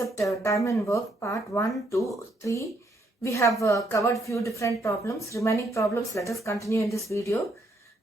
concept time and work part 1, 2, 3. We have covered few different problems. Remaining problems, let us continue in this video.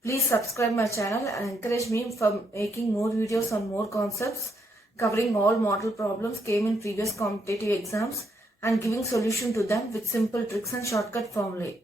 Please subscribe my channel and encourage me for making more videos on more concepts covering all model problems came in previous competitive exams and giving solution to them with simple tricks and shortcut formulae.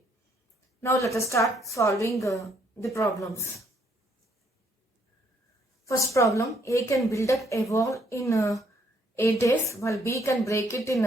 Now let us start solving the problems. First problem, A can build up a wall in 8 days while B can break it in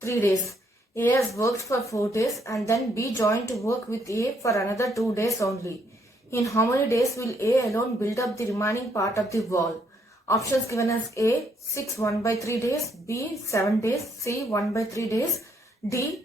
3 days. A has worked for 4 days and then B joined to work with A for another 2 days only. In how many days will A alone build up the remaining part of the wall? Options given as A 6 1/3 days, B 7 days, C 1/3 days, D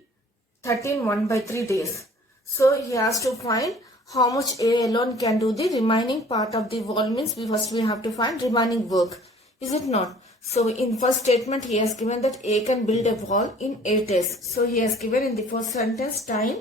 13 1/3 days. So he has to find how much A alone can do the remaining part of the wall. Means first we have to find remaining work. Is it not? So in first statement he has given that A can build a wall in 8 days. So he has given in the first sentence time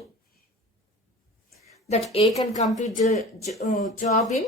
that A can complete the job in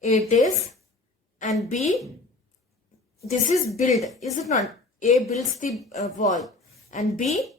8 days and B, this is build. Is it not? A builds the wall and B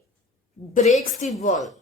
breaks the wall.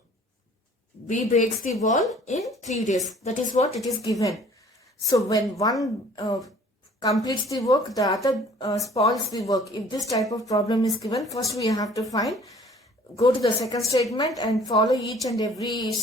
B breaks the wall in 3 days. That is what it is given. So when one completes the work, the other spoils the work. If this type of problem is given, first we have to go to the second statement and follow each and every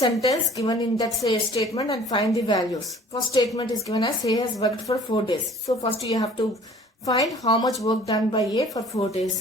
sentence given in that statement and find the values. First statement is given as A has worked for 4 days. So first you have to find how much work done by A for 4 days.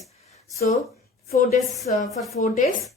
So 4 days for 4 days.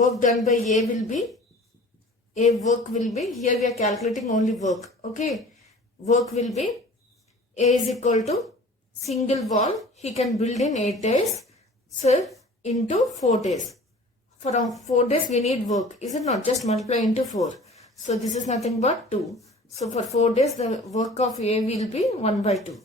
Work done by A will be, work will be, here we are calculating only work, okay. Work will be, A is equal to single wall, he can build in 8 days, so into 4 days. For 4 days we need work, is it not? Just multiply into 4. So this is nothing but 2. So for 4 days the work of A will be 1/2.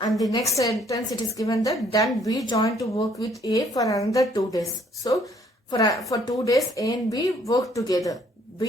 And the next sentence it is given that then B joined to work with A for another 2 days. So for 2 days A and B work together. B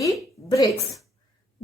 breaks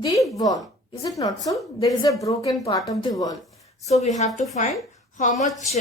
the wall. Is it not? So there is a broken part of the wall. So we have to find how much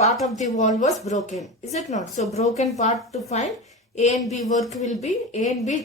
part of the wall was broken. Is it not? So broken part to find, A and B work will be, A and B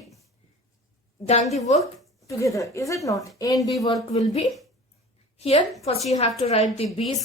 done the work together. Is it not? A and B work will be, here first you have to write the B's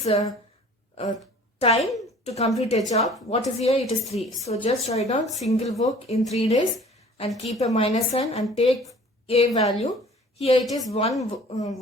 time to complete a job. What is here? It is 3. So just write down single work in 3 days and keep a minus sign and take A value. Here it is one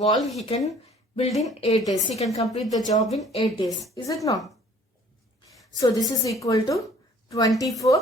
wall he can build in 8 days. He can complete the job in 8 days. Is it not? So this is equal to 24.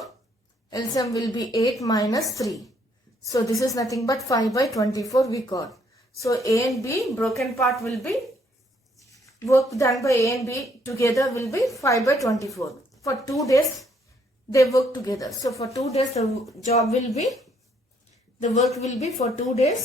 LCM will be 8 minus 3. So this is nothing but 5/24 we got. So A and B broken part will be, work done by A and B together will be 5/24. For 2 days they work together. So for 2 days the job will be, the work will be for 2 days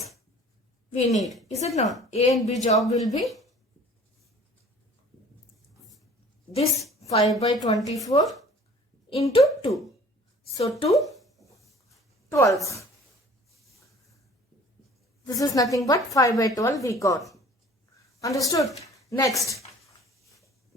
we need. Is it not? A and B job will be this 5/24 into 2. So 2 12s. This is nothing but 5/12 we got. Understood? Next,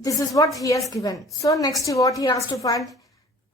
this is what he has given. So next what he has to find,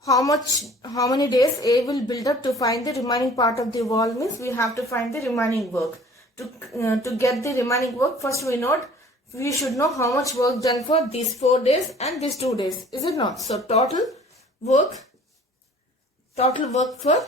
how many days A will build up to find the remaining part of the wall. Means we have to find the remaining work. To get the remaining work, first we should know how much work done for these 4 days and these 2 days. Is it not? So total work for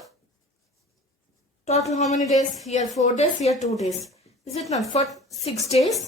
total how many days? Here 4 days, here 2 days. Is it not? For 6 days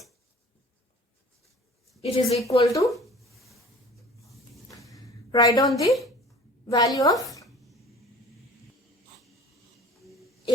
it is equal to, write down the value of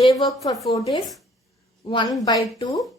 A work for 4 days, 1/2,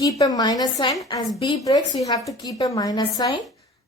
keep a minus sign. As B breaks you have to keep a minus sign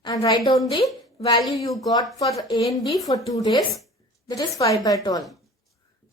and write down the value you got for A and B for 2 days, that is 5/12.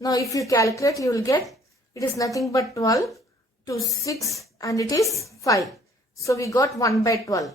Now if you calculate you will get, it is nothing but 12 to 6 and it is 5. So we got 1/12.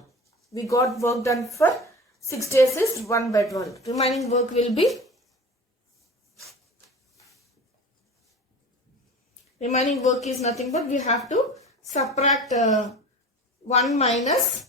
We got work done for 6 days is 1/12. Remaining work will be, remaining work is nothing but we have to subtract 1 minus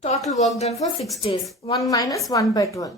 total work done for 6 days. 1 minus 1 by 12.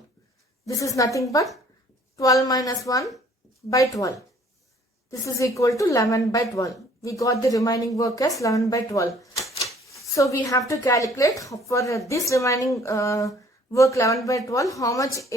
This is nothing but 12 minus 1 by 12. This is equal to 11 by 12. We got the remaining work as 11 by 12. So we have to calculate for this remaining work 11 by 12 how much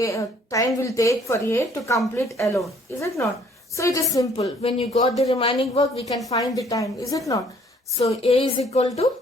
time will take for A to complete alone. Is it not? So it is simple. When you got the remaining work, we can find the time. Is it not? So A is equal to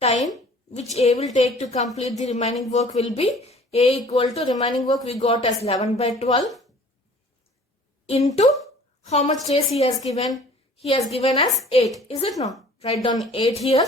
time which A will take to complete the remaining work will be A equal to remaining work we got as 11 by 12 into how much days he has given. He has given as 8. Is it not? Write down 8 here.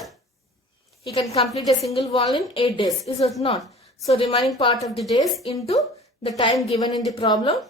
He can complete a single wall in 8 days. Is it not? So remaining part of the days into the time given in the problem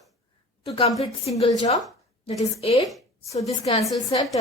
to complete single job, that is 8. So this cancels at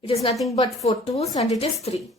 it is nothing but 4 2s and it is 3.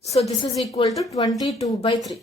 So this is equal to 22 by 3.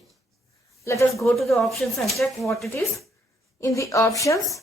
Let us go to the options and check what it is. In the options,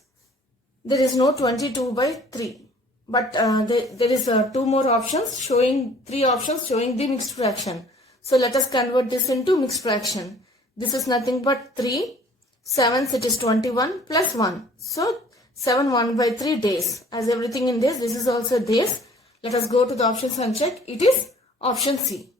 there is no 22 by 3. But there is 2 more options showing 3 options showing the mixed fraction. So let us convert this into mixed fraction. This is nothing but 3. 7s it is 21 plus 1. So 7 1 by 3 days. As everything in this is also days. Let us go to the options and check. It is option C.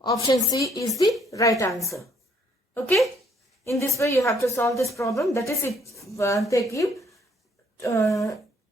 Option C is the right answer. Okay. In this way you have to solve this problem. That is if they give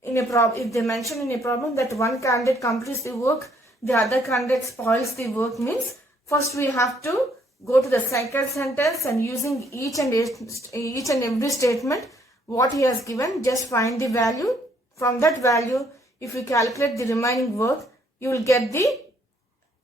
if they mention in a problem that one candidate completes the work, the other candidate spoils the work, means first we have to go to the second sentence and using each and every statement what he has given, just find the value. From that value, if you calculate the remaining work, you will get the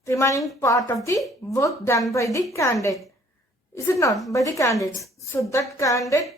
remaining part of the work done by the candidate. Is it not? By the candidates. So that candidate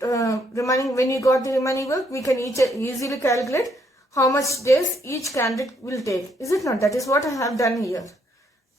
remaining, when you got the remaining work, we can easily calculate how much days each candidate will take. Is it not? That is what I have done here.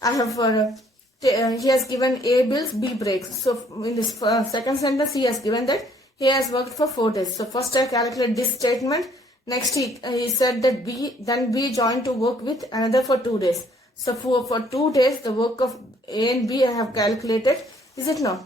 I have he has given A bills, B breaks. So in this second sentence, he has given that he has worked for 4 days. So first I calculate this statement. Next he said that B joined to work with another for 2 days. So for 2 days, the work of A and B I have calculated. Is it not?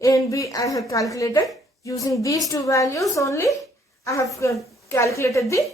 A and B I have calculated. Using these 2 values only, I have calculated the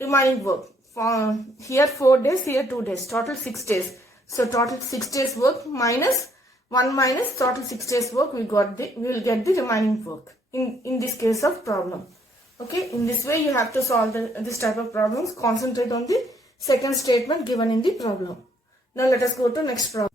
remaining work. For here 4 days, here 2 days. Total 6 days. So total 6 days work minus 1 minus total 6 days work, we will get the remaining work in this case of problem. Okay, in this way you have to solve this type of problems. Concentrate on the second statement given in the problem. Now let us go to next problem.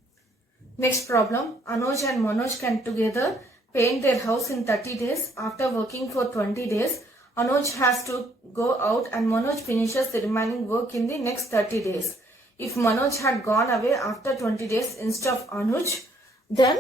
Next problem, Anuj and Manoj can together paint their house in 30 days. After working for 20 days, Anuj has to go out and Manoj finishes the remaining work in the next 30 days. If Manoj had gone away after 20 days instead of Anuj, then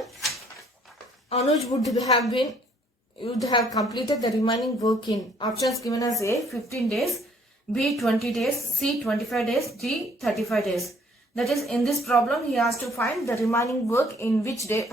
Anuj would have completed the remaining work in options given as A 15 days, B 20 days, C 25 days, D 35 days. That is, in this problem he has to find the remaining work in which day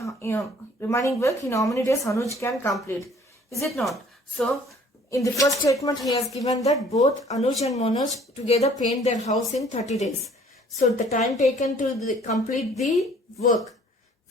remaining work in how many days Anuj can complete. Is it not? So in the first statement he has given that both Anuj and Manoj together paint their house in 30 days. So the time taken to complete the work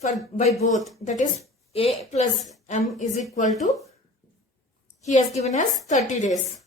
by both, that is A plus M is equal to, he has given as 30 days.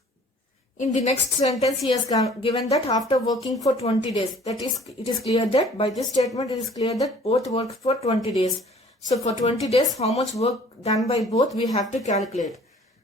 In the next sentence he has given that after working for 20 days. That is, it is clear that by this statement it is clear that both worked for 20 days. So for 20 days how much work done by both we have to calculate.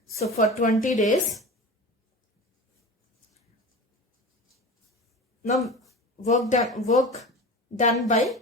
So for 20 days, now work done by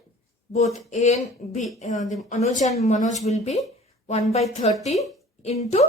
both A and B, the Anuj and Manoj will be 1 by 30 into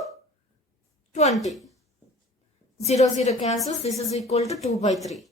20. 0 0 cancels. This is equal to 2 by 3.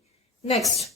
Next,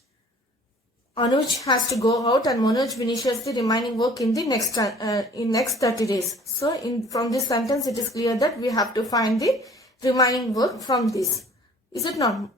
Anuj has to go out and Manoj finishes the remaining work in the next 30 days. So from this sentence it is clear that we have to find the remaining work from this. Is it not?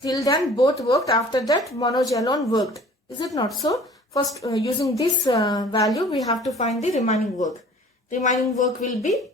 Till then both worked, after that Manoj alone worked. Is it not? So first using this value we have to find the remaining work. Remaining work will be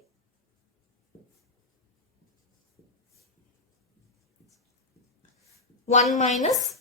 (1 minus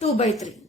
2 by 3).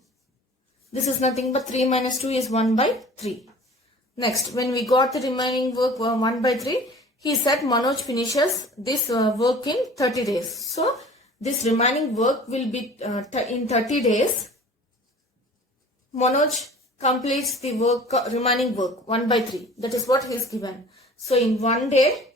This is nothing but 3 minus 2 is 1 by 3. Next, when we got the remaining work 1 by 3, he said Manoj finishes this work in 30 days. So, this remaining work will be in 30 days. Manoj completes the work, remaining work 1 by 3. That is what he is given. So, in 1 day,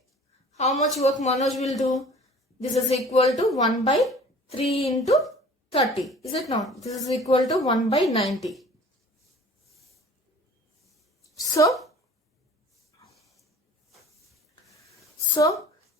how much work Manoj will do? This is equal to 1 by 3 into 30. Is it not? This is equal to 1 by 90. So,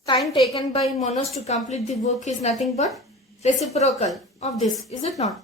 time taken by Manoj to complete the work is nothing but reciprocal of this. Is it not?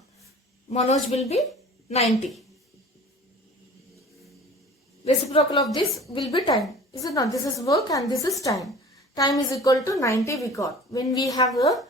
Manoj will be 90. Reciprocal of this will be time. Is it not? This is work and this is time. Time is equal to 90 we got. When we have a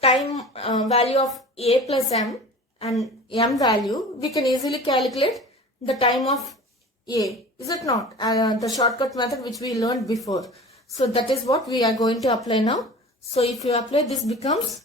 time value of a plus m and m value, we can easily calculate the time of a. Is it not? The shortcut method which we learned before. So that is what we are going to apply now. So if you apply, this becomes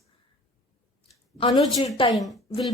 Anuj time will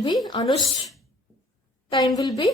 be,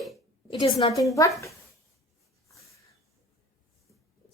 it is nothing but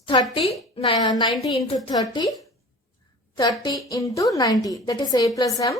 90 into 30 into 90, that is a plus m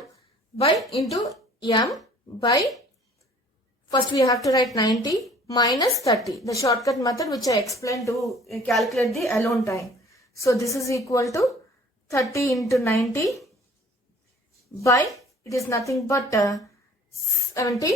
by into m by, first we have to write 90 minus 30, the shortcut method which I explained to calculate the alone time. So this is equal to 30 into 90 by, it is nothing but 70,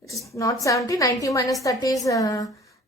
it is not 70, 90 minus 30 is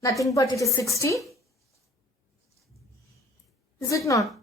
nothing but it is 60. Is it not?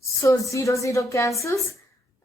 So 0 cancels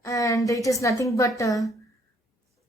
and it is nothing but 3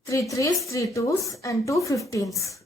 3s, 3 2s and 2 15s.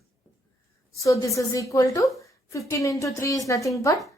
So this is equal to 15 into 3 is nothing but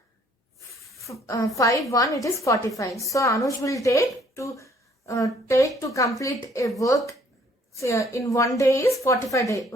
5 1, it is 45. So Anuj will take to complete a work in 1 day is 45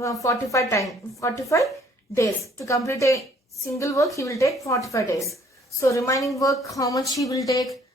days. To complete a single work he will take 45 days. So remaining work, how much he will take?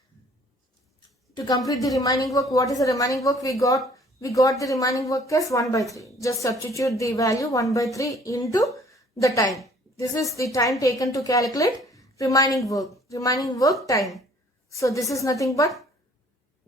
To complete the remaining work, what is the remaining work we got? We got the remaining work as 1 by 3. Just substitute the value 1 by 3 into the time. This is the time taken to calculate remaining work time. So this is nothing but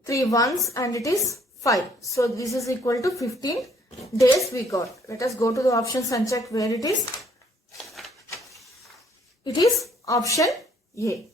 3 ones and it is 5. So this is equal to 15 days we got. Let us go to the options and check where it is. It is option A.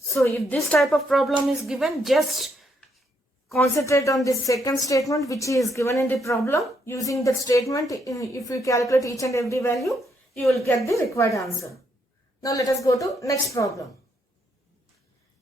So if this type of problem is given, just concentrate on this second statement which is given in the problem. Using that statement, if you calculate each and every value, you will get the required answer. Now let us go to next problem.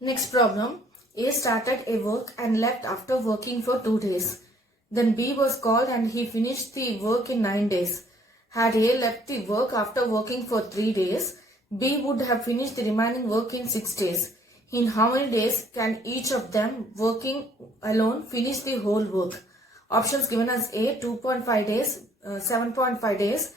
Next problem, A started a work and left after working for 2 days. Then B was called and he finished the work in 9 days. Had A left the work after working for 3 days, B would have finished the remaining work in 6 days. In how many days can each of them working alone finish the whole work? Options given as A 2.5 days, 7.5 days,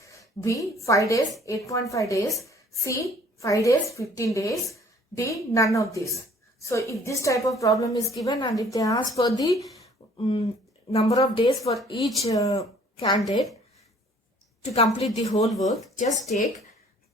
B 5 days, 8.5 days, C 5 days, 15 days, D none of these. So if this type of problem is given and if they ask for the number of days for each candidate to complete the whole work, just take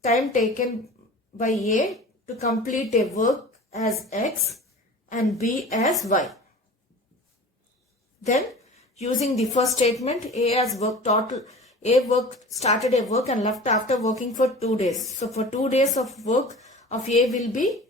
time taken by A to complete a work as X and B as Y. Then using the first statement, A has worked total. A started a work and left after working for 2 days. So for 2 days of work of A will be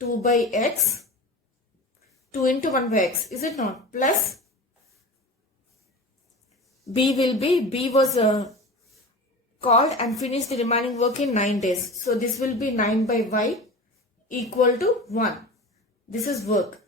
2 by X, 2 into 1 by X, is it not? Plus B will be, B was called and finished the remaining work in 9 days. So this will be 9 by Y equal to 1. This is work.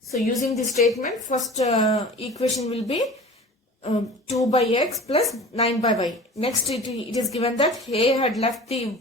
So using this statement, first equation will be 2 by X plus 9 by Y. Next it is given that A had left the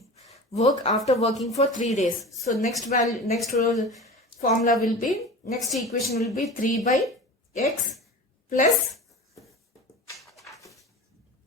work after working for 3 days. So next formula will be, next equation will be 3 by X plus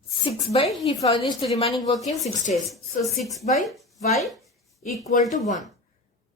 6 by, he finished the remaining work in 6 days. So 6 by Y equal to 1.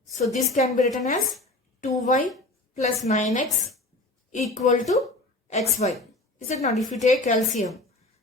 So this can be written as 2y plus 9x equal to xy. Is it not? If you take LCM.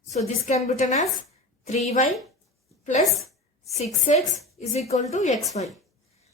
So this can be written as 3y plus 6x is equal to xy.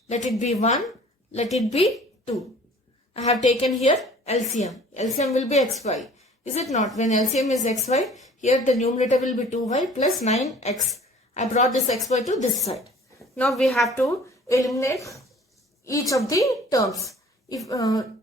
Let it be 1. Let it be 2. I have taken here LCM. LCM will be xy. Is it not? When LCM is xy, here the numerator will be 2y plus 9x. I brought this xy to this side. Now we have to eliminate each of the terms. If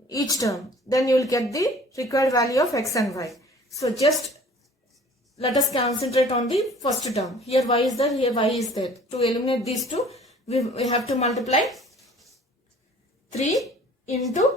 each term, then you will get the required value of x and y. So just let us concentrate on the first term. Here y is there, here y is there. To eliminate these two, we have to multiply 3 into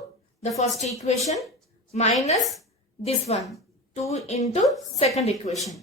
the first equation minus this one, 2 into second equation.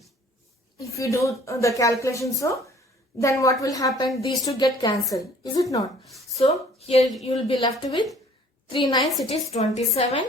If you do the calculation so, then what will happen? These two get cancelled. Is it not? So here you will be left with 3 9s, it is 27.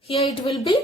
Here it will be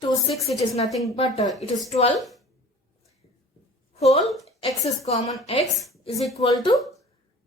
2 6, it is nothing but it is 12. Whole x is common, x is equal to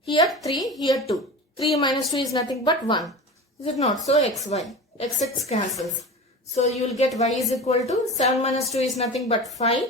here 3, here 2. 3 minus 2 is nothing but 1. Is it not? So xy, x cancels. So you will get y is equal to 7 minus 2 is nothing but 5.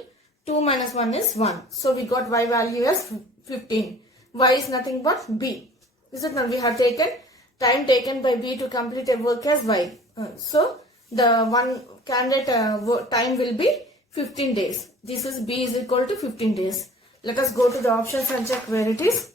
2 minus 1 is 1. So we got y value as 15. Y is nothing but b. Is it not? We have taken time taken by b to complete a work as y. So the one candidate time will be 15 days. This is b is equal to 15 days. Let us go to the options and check where it is.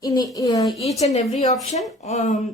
In each and every option,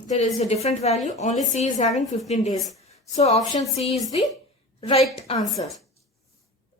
there is a different value. Only C is having 15 days. So option C is the right answer.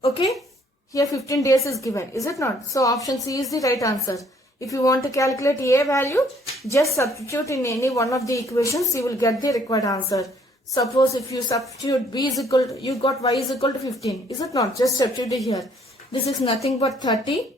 Okay. Here 15 days is given. Is it not? So option C is the right answer. If you want to calculate A value, just substitute in any one of the equations. You will get the required answer. Suppose if you substitute B is equal to, you got Y is equal to 15. Is it not? Just substitute it here. This is nothing but 30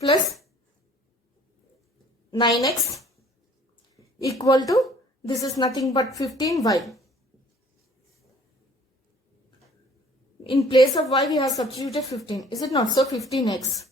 plus 9x equal to, this is nothing but 15y. In place of y we have substituted 15. Is it not? So 15x.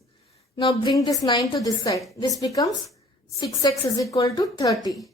Now bring this 9 to this side. This becomes 6x is equal to 30.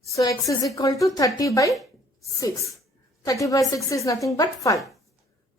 So x is equal to 30 by 6. 30 by 6 is nothing but 5.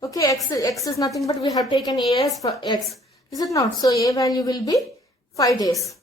Okay, x is nothing but we have taken a as for x. Is it not? So a value will be 5 days.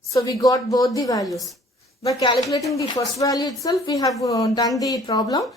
So we got both the values. By calculating the first value itself, we have done the problem.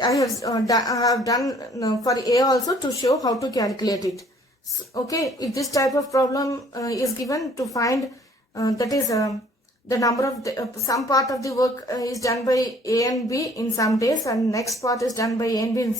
I have done for A also to show how to calculate it. So, okay, if this type of problem is given to find, that is the number of some part of the work is done by A and B in some days, and next part is done by A and B in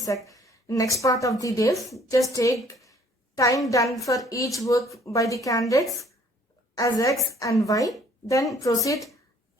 next part of the days. Just take time done for each work by the candidates as x and y, then proceed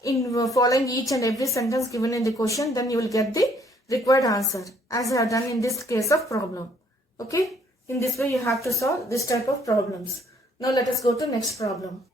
in following each and every sentence given in the question, then you will get the required answer as I have done in this case of problem. Okay, in this way you have to solve this type of problems. Now let us go to next problem.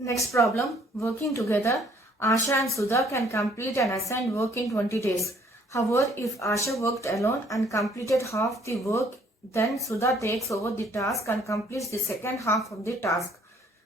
Next problem, working together, Asha and Sudha can complete an assigned work in 20 days. However, if Asha worked alone and completed half the work, then Sudha takes over the task and completes the second half of the task.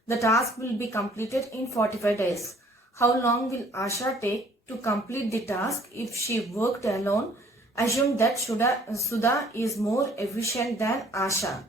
The task will be completed in 45 days. How long will Asha take to complete the task if she worked alone? Assume that Sudha is more efficient than Asha.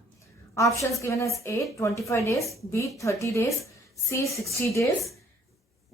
Options given as A 25 days, B 30 days, C 60 days,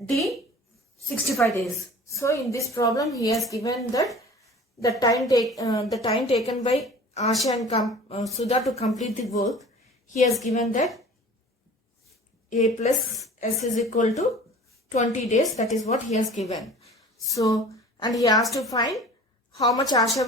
D 65 days. So in this problem he has given that the time taken by Asha and Sudha to complete the work, he has given that A plus S is equal to 20 days. That is what he has given. So, and he has to find how much Asha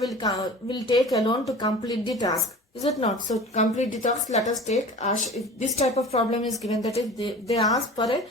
will take alone to complete the task. Is it not? So, to complete the task, let us take Asha. If this type of problem is given, that is, they ask for a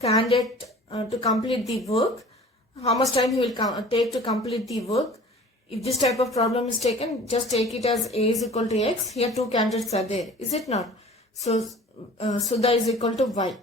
candidate to complete the work. How much time he will take to complete the work. If this type of problem is taken, just take it as A is equal to X. Here two candidates are there. Is it not? So, Sudha is equal to Y.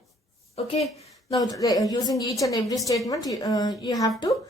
Okay. Now, using each and every statement, you have to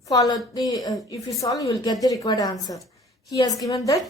follow the, if you solve, you will get the required answer. He has given that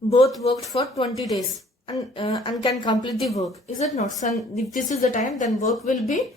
both worked for 20 days and can complete the work. Is it not? So, if this is the time, then work will be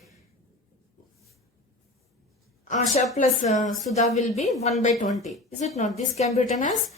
Asha plus Sudha will be 1 by 20. Is it not? This can be written as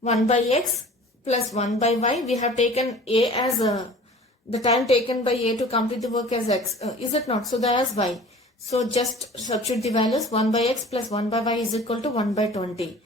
1 by x plus 1 by y. We have taken a as the time taken by a to complete the work as x. Is it not? So that as y. So just substitute the values. 1 by x plus 1 by y is equal to 1 by 20.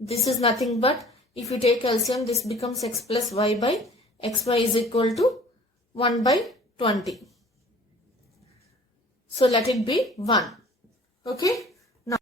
This is nothing but, if you take LCM, this becomes x plus y by xy is equal to 1 by 20. So let it be 1. Okay. Now,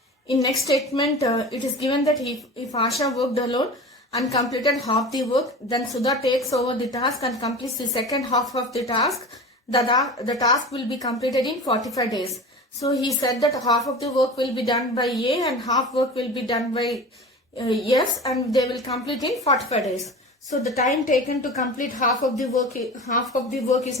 in next statement, it is given that if Asha worked alone and completed half the work, then Sudha takes over the task and completes the second half of the task. The task will be completed in 45 days. So he said that half of the work will be done by A and half work will be done by S, and they will complete in 45 days. So the time taken to complete half of the work is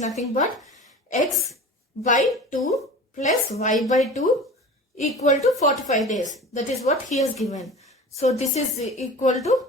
nothing but x by 2 plus y by 2 equal to 45 days. That is what he has given. So this is equal to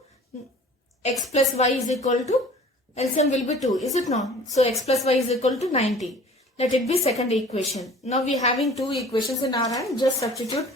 x plus y is equal to, LCM will be 2, is it not? So x plus y is equal to 90. Let it be second equation. Now we are having two equations in our hand. Just substitute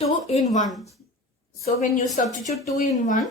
2 in 1. So when you substitute 2 in 1,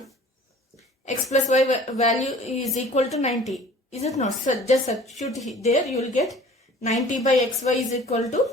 x plus y value is equal to 90. Is it not? So just substitute there. You will get 90 by xy is equal to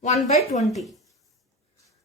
1 by 20.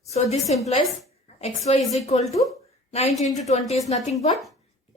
So this implies xy is equal to 90 into 20 is nothing but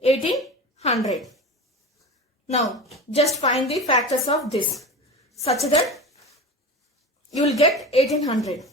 1800. Now just find the factors of this such that you will get 1800.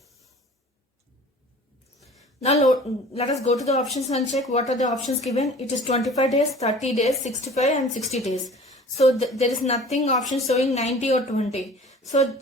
Now let us go to the options and check what are the options given. It is 25 days, 30 days, 65 and 60 days. So there is nothing option showing 90 or 20. So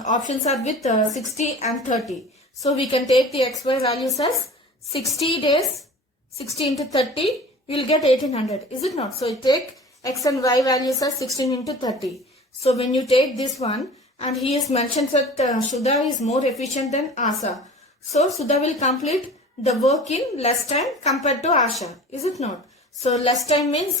options are with 60 and 30. So we can take the xy values as 60 days, 60 into 30, we will get 1800. Is it not? So you take x and y values as 16 into 30. So when you take this one, and he has mentioned that Sudha is more efficient than Asha. So Sudha will complete the work in less time compared to Asha. Is it not? So less time means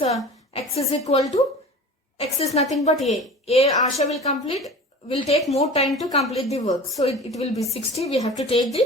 x is equal to, x is nothing but a. Asha will take more time to complete the work. So it will be 60. We have to take the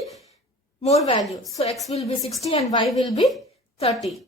more value. So x will be 60 and y will be 30.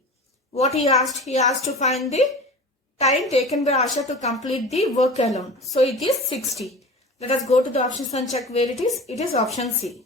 What he asked? He asked to find the time taken by Asha to complete the work alone. So it is 60. Let us go to the options and check where it is. It is option C.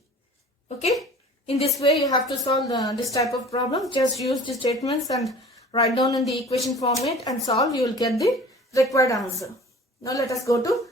Okay. In this way you have to solve this type of problem. Just use the statements and write down in the equation format and solve. You will get the required answer. Now let us go to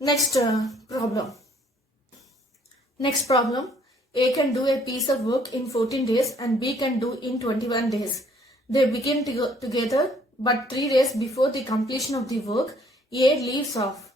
next problem. Next problem. A can do a piece of work in 14 days and B can do in 21 days. They begin together, but 3 days before the completion of the work, A leaves off.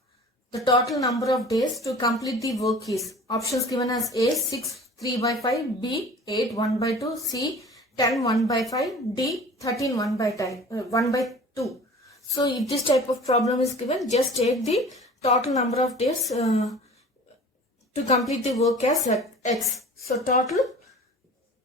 The total number of days to complete the work is, options given as A 6 3 by 5, B 8 1 by 2, C 10 1 by 5, D 13 1 by 2. So if this type of problem is given, just take the total number of days to complete the work as x. So total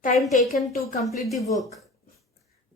time taken to complete the work,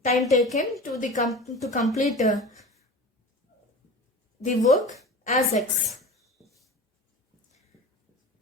time taken to complete the work as x.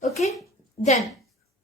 Okay, then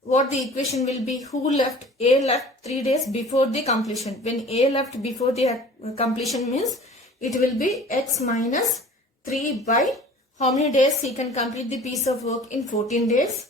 what the equation will be? Who left? A left 3 days before the completion. When A left before the completion means it will be x minus 3 by how many days he can complete the piece of work in 14 days,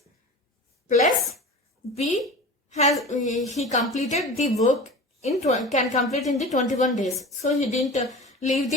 plus B he completed the work can complete in the 21 days. So he didn't leave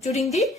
during the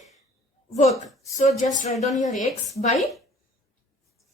work. So just write down here x by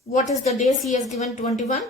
what is the days he has given, 21.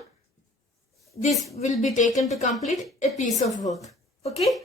This will be taken to complete a piece of work. Okay.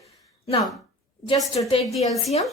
Now just take the LCM.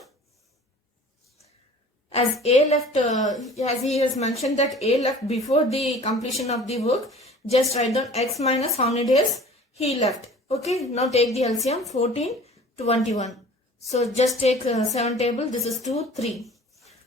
As A left, as he has mentioned that A left before the completion of the work, just write down x minus how many days he left. Okay. Now take the LCM 14, 21. So just take 7 table. This is 2, 3.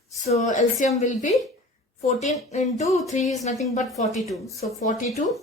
So LCM will be 14 into 3 is nothing but 42. So 42.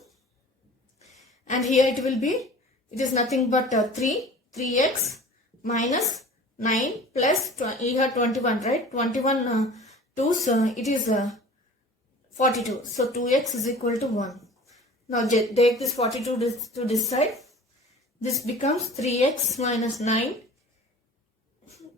And here it will be, it is nothing but 3x minus 9 plus, you have 21, right? 21 2s, it is 42. So 2x is equal to 1. Now take this 42 to this side. This becomes 3x minus 9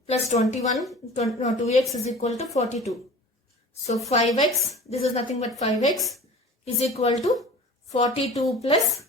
plus 21. 2x is equal to 42. So 5x, this is nothing but 5x is equal to 42 plus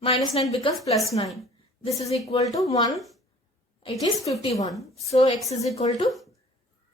minus 9 becomes plus 9. This is equal to 1. It is 51. So x is equal to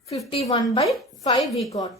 51 by 5 we got.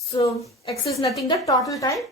So x is nothing but total time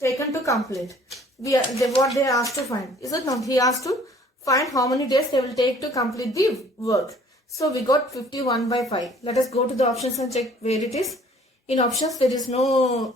taken to complete. What they asked to find. Is it not? He asked to find how many days they will take to complete the work. So we got 51 by 5. Let us go to the options and check where it is. In options there is no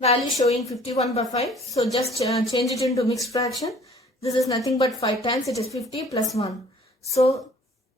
value showing 51 by 5. So just change it into mixed fraction. This is nothing but 5 times. It is 50 plus 1. So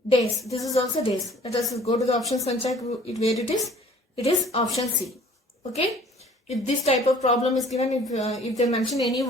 days. This is also days. Let us go to the options and check where it is. It is option C. Okay. If this type of problem is given, if they mention any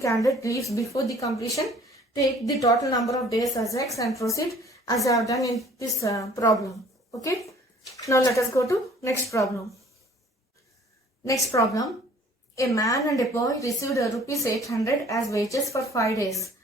candidate leaves before the completion, take the total number of days as x and proceed as I have done in this problem. Okay. Now let us go to next problem. Next problem. A man and a boy received rupees 800 as wages for 5 days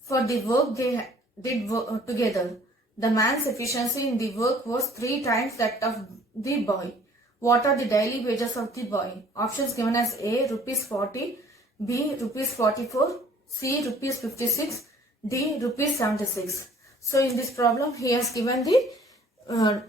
for the work they did together. The man's efficiency in the work was 3 times that of the boy. What are the daily wages of the boy? Options given as A. Rupees 40, B. Rupees 44, C. Rupees 56, D. Rupees 76. So in this problem he has given the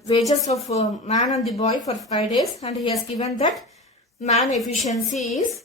wages of man and the boy for 5 days, and he has given that man efficiency is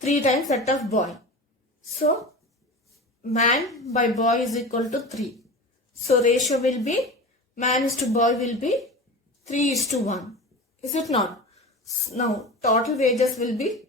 3 times that of boy. So man by boy is equal to 3. So ratio will be man is to boy will be 3 is to 1. Is it not? Now total wages will be,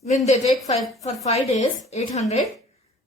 when they take for 5 days 800,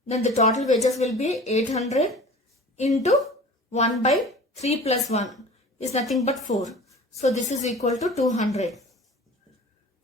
then the total wages will be 800 into 1 by 3 plus 1 is nothing but 4. So this is equal to 200.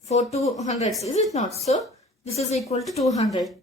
For 200s, is it not? So this is equal to 200.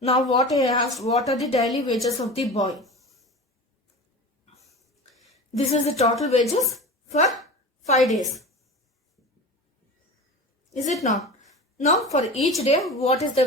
Now what I asked, what are the daily wages of the boy? This is the total wages for 5 days. Is it not? Now for each day, what is the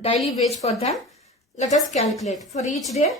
daily wage for them? Let us calculate. For each day,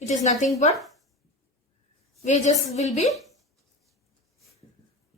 it is nothing but wages will be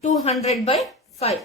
200 by 5.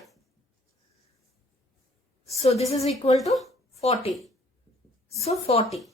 So this is equal to 40. So 40.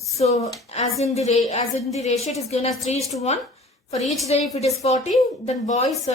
So as in the ratio it is given as 3 is to 1. For each day if it is 40, then boys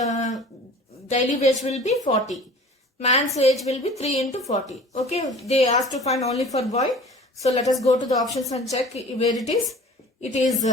daily wage will be 40. Man's wage will be 3 into 40. Okay, they asked to find only for boy. So let us go to the options and check where it is. It is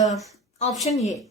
option A.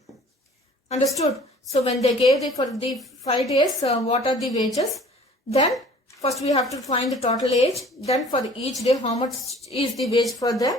Understood? So when they gave for the 5 days, what are the wages? Then first we have to find the total age. Then for each day, how much is the wage for them?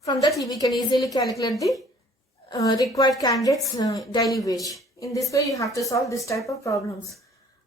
From that we can easily calculate the required candidate's daily wage. In this way you have to solve this type of problems.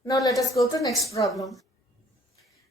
Now let us go to next problem.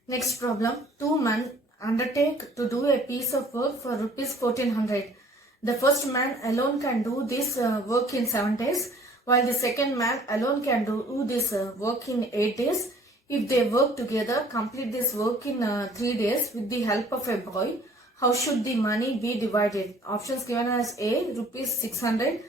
Next problem. 2 men undertake to do a piece of work for rupees 1400. The first man alone can do this work in 7 days, while the second man alone can do this work in 8 days. If they work together, complete this work in 3 days with the help of a boy, how should the money be divided? Options given as A. Rupees 600,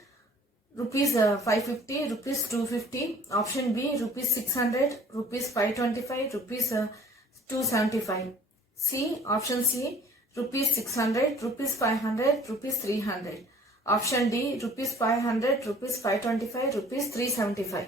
rupees 550, rupees 250. Option B. Rupees 600, rupees 525, rupees 275. C. Option C. Rupees 600, rupees 500, rupees 300. Option D. Rupees 500, rupees 525, rupees 375.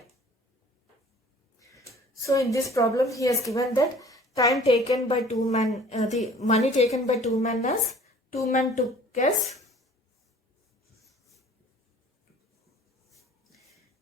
So in this problem he has given that time taken by 2 men, the money taken by 2 men as 2 men took as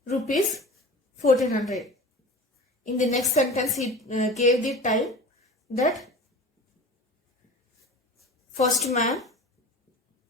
rupees 1400. In the next sentence he gave the time that first man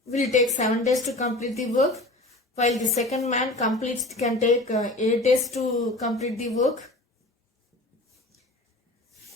will take 7 days to complete the work, while the second man can take 8 days to complete the work.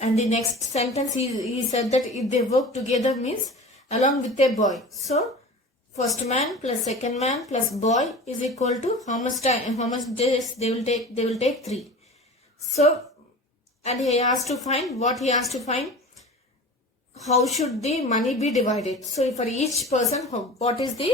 And the next sentence he said that if they work together means along with a boy. So first man plus second man plus boy is equal to how much time, how much days they will take? They will take 3. So, and he has to find what he has to find. How should the money be divided? So, for each person, what is the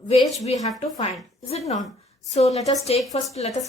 wage we have to find? Is it not? So, let us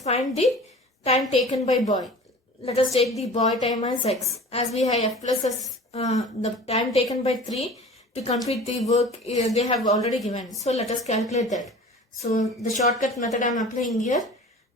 find the time taken by boy. Let us take the boy time as x. As we have f plus s, the time taken by 3 to complete the work they have already given. So, let us calculate that. So, the shortcut method I am applying here,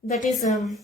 that is, I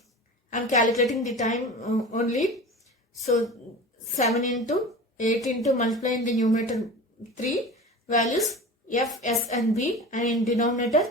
am calculating the time only. So, 7 into 8 into multiply in the numerator 3 values f, s and b, and in denominator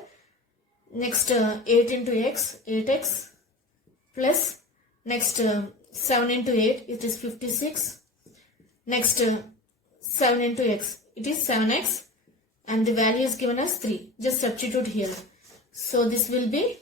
next 8 into x, 8x plus next 7 into 8, it is 56. Next 7 into x, it is 7x, and the value is given as 3. Just substitute here. So this will be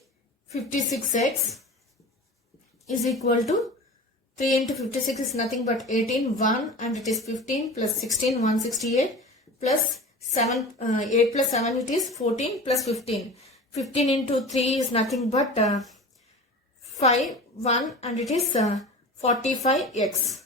56x is equal to 3 into 56 is nothing but 18, 1, and it is 15 plus 16, 168 plus 7, 8 plus 7 it is 14 plus 15. 15 into 3 is nothing but 5, 1, and it is 45x.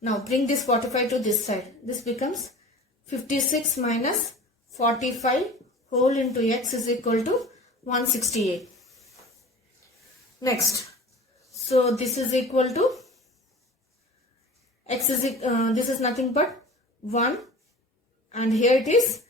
Now bring this 45 to this side. This becomes 56 minus 45 whole into x is equal to 168. Next, so this is equal to x is this is nothing but 1, and here it is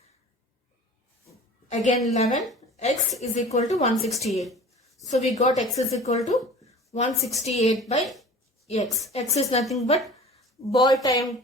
again 11. X is equal to 168. So we got x is equal to 168 by x. X is nothing but boy time,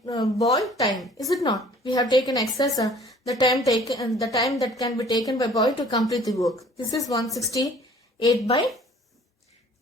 is it not? We have taken x as the time taken, the time that can be taken by boy to complete the work. This is 168 by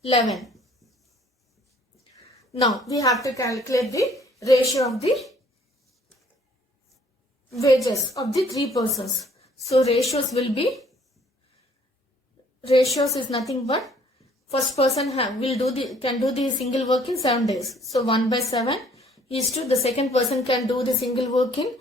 11. Now we have to calculate the ratio of the wages of the 3 persons. So ratios is nothing but first person can do the single work in 7 days. So 1 by 7 is to the second person can do the single work in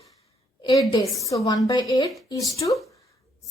8 days. So 1 by 8 is to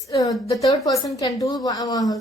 the third person can do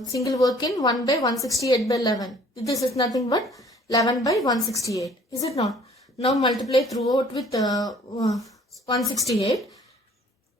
single work in 1 by 168 by 11. This is nothing but 11 by 168. Is it not? Now multiply throughout with 168.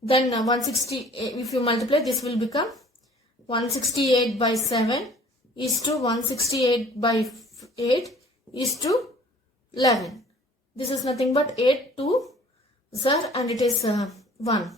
Then 160, if you multiply, this will become 168 by 7 is to 168 by 8 is to 11. This is nothing but 8 2 and it is 1.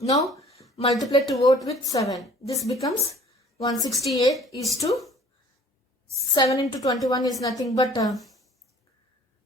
Now multiply throughout with 7. This becomes 168 is to 7 into 21 is nothing but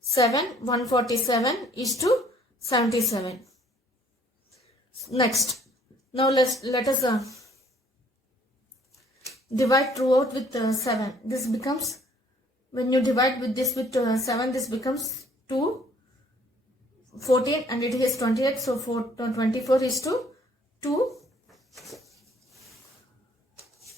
7. 147 is to 77. Next, now let us divide throughout with 7. This becomes, when you divide with this with 7, this becomes 2, 14, and it is 28. So 24 is to 2,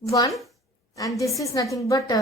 1, and this is nothing but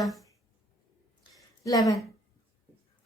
11.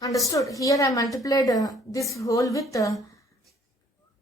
Understood? Here I multiplied this whole with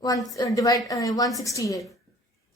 168.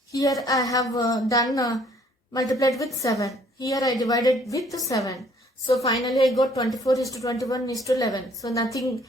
Here I have done multiplied with 7. Here I divided with 7. So finally I got 24 is to 21 is to 11. So nothing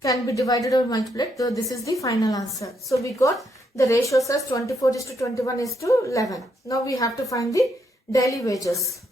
can be divided or multiplied. So this is the final answer. So we got the ratios as 24 is to 21 is to 11. Now we have to find the daily wages.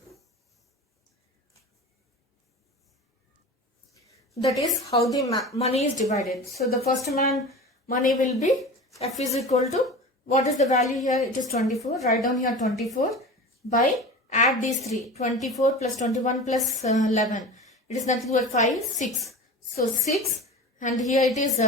That is how the money is divided. So the first man money will be F is equal to, what is the value here? It is 24. Write down here 24 by, add these 3. 24 plus 21 plus 11. It is nothing but 5, 6. So 6, and here it is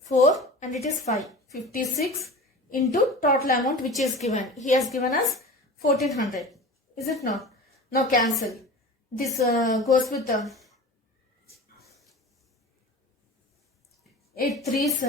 4 and it is 5. 56 into total amount which is given. He has given us 1400. Is it not? Now cancel. This goes with 8 3s,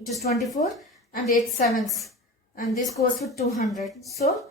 it is 24, and 8 7s, and this goes with 200. So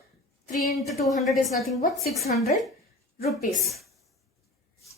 3 into 200 is nothing but 600 rupees.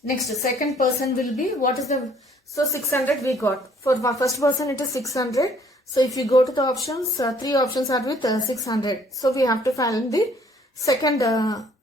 Next, second person will be, what is the, so 600 we got. For first person it is 600, So if you go to the options, three options are with 600. So we have to find the second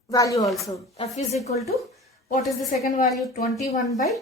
value also. F is equal to, what is the second value? 21 by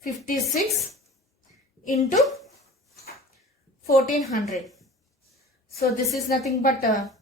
56 into 1400. So this is nothing but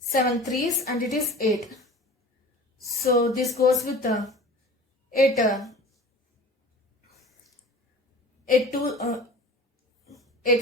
7 threes and it is 8. So this goes with 8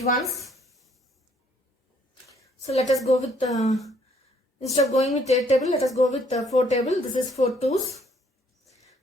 ones. So let us go with, instead of going with 8 table, let us go with 4 table. This is 4 twos.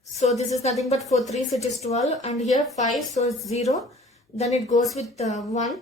So this is nothing but 4 threes, it is 12. And here 5, so it's 0. Then it goes with 1.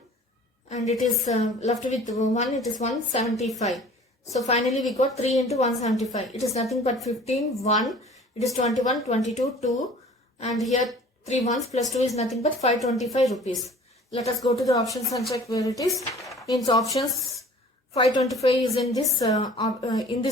And it is left with 1, it is 175. So finally we got 3 into 175. It is nothing but 15, 1. It is 21, 22, 2. And here 3 ones plus 2 is nothing but 525 rupees. Let us go to the options and check where it is. Means options 525 is in this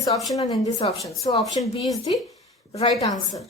option and in this option. So option B is the right answer.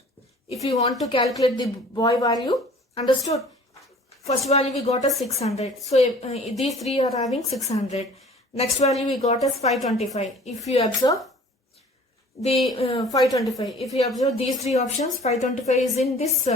If you want to calculate the boy value, understood? First value we got as 600. So these three are having 600. Next value we got as 525. If you observe the 525, if you observe these three options, 525 is in this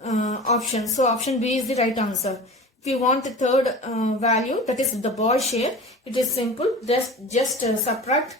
option. So option B is the right answer. If you want the third value, that is the boy share, it is simple. Just subtract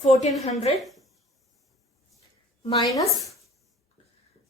1400 minus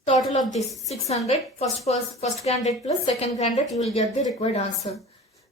total of this 600, first candidate plus second candidate, you will get the required answer.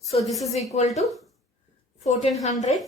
So this is equal to 1400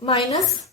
minus,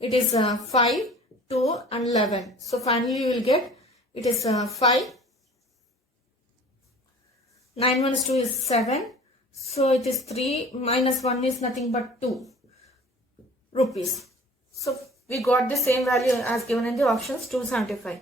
it is 5, 2 and 11. So finally you will get, it is 5, 9 minus 2 is 7. So it is 3 minus 1 is nothing but 2 rupees. So we got the same value as given in the options, 275.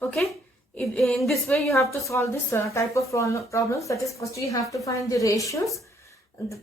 Okay. In this way you have to solve this type of problems. That is, first you have to find the ratios.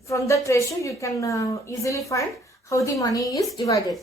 From that ratio you can easily find how the money is divided.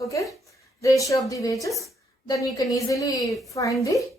Okay. Ratio of the wages. Then you can easily find the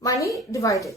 money divided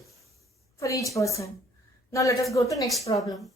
for each person. Now let us go to next problem.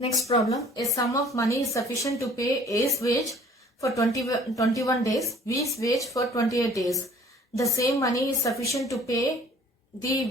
Next problem. A sum of money is sufficient to pay A's wage for 21 days, B's wage for 28 days. The same money is sufficient to pay the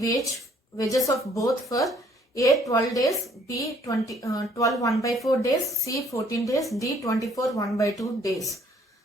wages of both for A 12 days, B 12 1 by 4 days, C 14 days, D 24 1 by 2 days.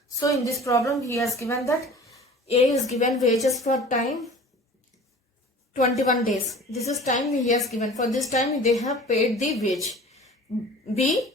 So in this problem he has given that A is given wages for time 21 days. This is time he has given. For this time they have paid the wage. B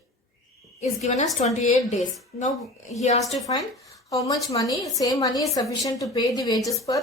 is given as 28 days. Now he has to find how much money, same money is sufficient to pay the wages for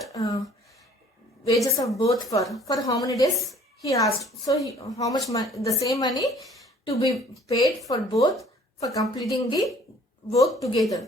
wages of both for how many days he asked. So how much money, the same money to be paid for both for completing the work together.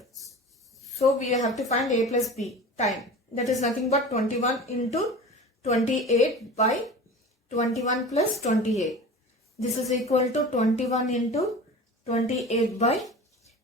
So we have to find A plus B, time. That is nothing but 21 into 28 by 21 plus 28. This is equal to 21 into 28 by,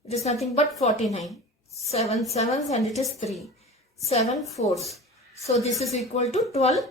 it is nothing but 49. 7 sevens and it is 3. 7 fours. So this is equal to 12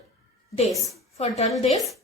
days. For 12 days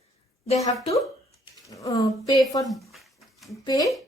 they have to pay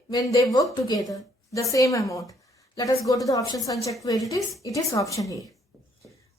when they work together the same amount. Let us go to the options and check where it is. It is option A.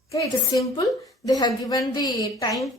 Okay, it is simple. They have given the time,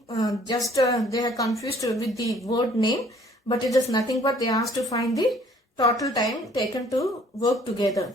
they are confused with the word name, but it is nothing but they asked to find the total time taken to work together.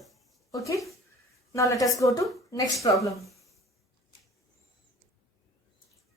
Okay. Now let us go to next problem.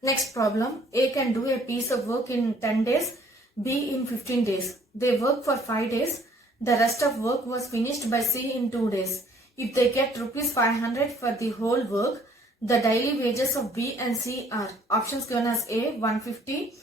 Next problem. A can do a piece of work in 10 days, B in 15 days. They work for 5 days. The rest of work was finished by C in 2 days. If they get rupees 500 for the whole work, the daily wages of B and C are options given as A 150,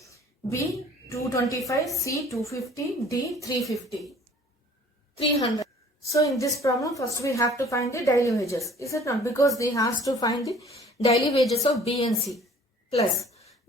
B 225, C 250, D 350. 300. So in this problem, first we have to find the daily wages. Is it not? Because they asked to find the daily wages of B and C plus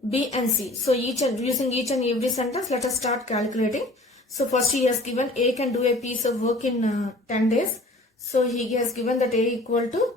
B and C. So using each and every sentence, let us start calculating. So first he has given A can do a piece of work in 10 days. So he has given that A equal to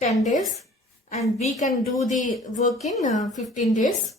10 days and B can do the work in 15 days.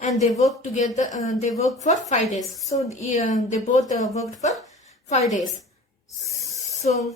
and they work together. They work for 5 days. So they both worked for 5 days. So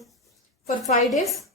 for 5 days,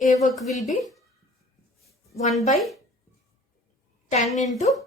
A work will be 1 by 10 into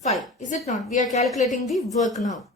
5. Is it not? We are calculating the work now.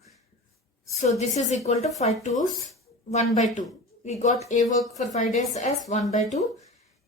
So this is equal to 5 2's 1 by 2. We got A work for 5 days as 1 by 2.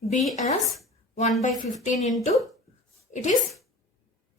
B as 1 by 15 into, it is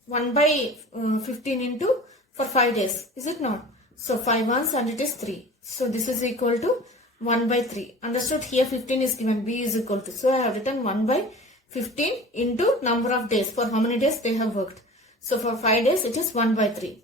1 by 15 into for 5 days. Is it not? So 5 ones and it is 3. So this is equal to 1 by 3. Understood? Here 15 is given. B is equal to. So I have written 1 by 15 into number of days. For how many days they have worked. So for 5 days it is 1 by 3.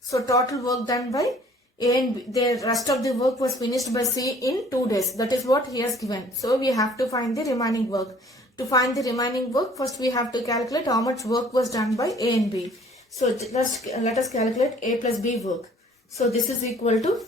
So total work done by A and B. The rest of the work was finished by C in 2 days. That is what he has given. So we have to find the remaining work. To find the remaining work, first we have to calculate how much work was done by A and B. So let us calculate A plus B work. So this is equal to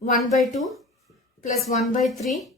1 by 2 plus 1 by 3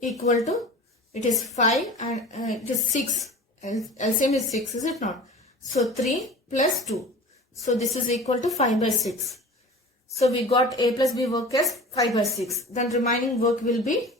equal to, it is 5 and it is 6. LCM is 6, is it not? So 3 plus 2. So this is equal to 5 by 6. So we got A plus B work as 5 by 6. Then remaining work will be,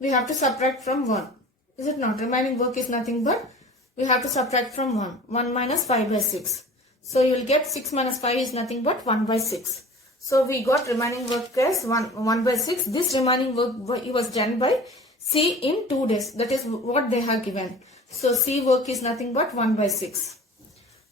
we have to subtract from 1. Is it not? Remaining work is nothing but, we have to subtract from 1. 1 minus 5 by 6. So you will get 6 minus 5 is nothing but 1 by 6. So we got remaining work as 1 by 6. This remaining work was done by C in 2 days. That is what they have given. So C work is nothing but 1 by 6.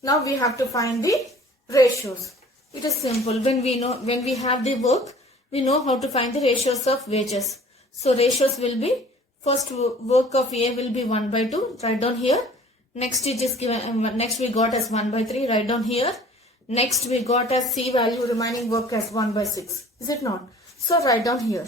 Now we have to find the ratios. It is simple. When we have the work, we know how to find the ratios of wages. So ratios will be, first work of A will be 1 by 2. Write down here. Next it is given. Next we got as 1 by 3. Write down here. Next we got as C value remaining work as 1 by 6. Is it not? So write down here.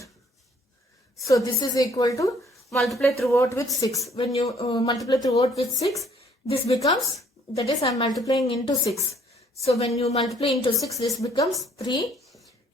So this is equal to multiply throughout with 6. When you multiply throughout with 6, this becomes, that is I am multiplying into 6. So when you multiply into 6, this becomes 3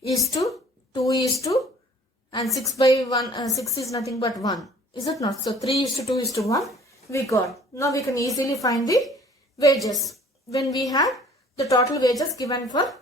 is to 2 is to, and 6 by 1, 6 is nothing but 1. Is it not? So 3 is to 2 is to 1 we got. Now we can easily find the wages when we have the total wages given for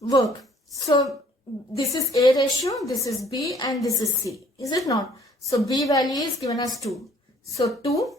work. So this is A ratio, this is B and this is C. Is it not? So B value is given as 2. So 2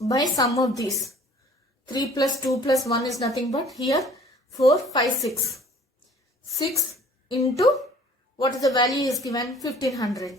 by sum of these. 3 plus 2 plus 1 is nothing but here 4, 5, 6. 6 into what is the value is given? 1500.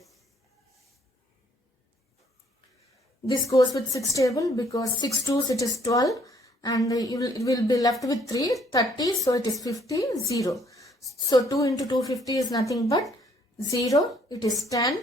This goes with 6 table because 6 2s it is 12 and you will be left with 3, 30. So it is 50, 0. So 2 into 250 is nothing but 0. It is 10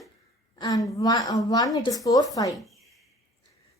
and 1 it is 4, 5.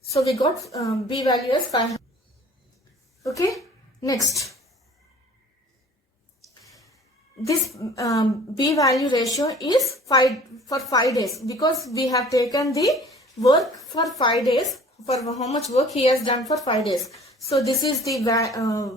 So we got B value as 500. Okay. Next. This B value ratio is 5 for 5 days because we have taken the work for 5 days, for how much work he has done for 5 days. So this is the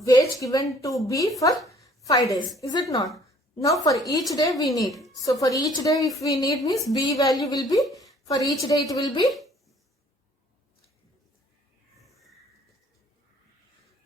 wage given to B for 5 days. Is it not? Now for each day we need. So for each day if we need means B value will be, for each day it will be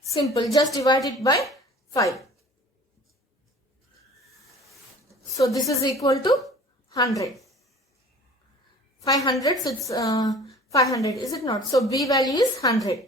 simple. Just divide it by 5. So this is equal to 100. 500, so it's 500, is it not? So B value is 100.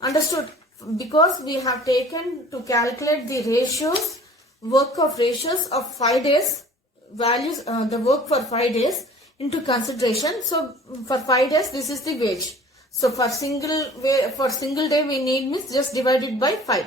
Understood? Because we have taken to calculate the ratios, work of ratios of 5 days, values, the work for 5 days into consideration. So for 5 days, this is the wage. So for single day we need means just divide it by 5.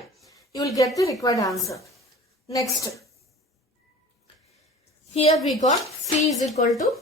You will get the required answer. Next. Here we got C is equal to,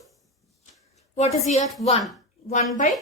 what is here? 1. 1 by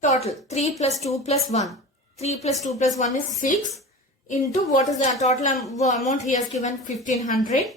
total. 3 plus 2 plus 1. 3 plus 2 plus 1 is 6 into what is the total amount he has given? 1500.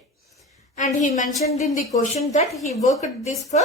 And he mentioned in the question that he worked this for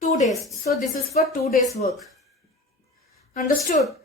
2 days. So this is for 2 days work. Understood?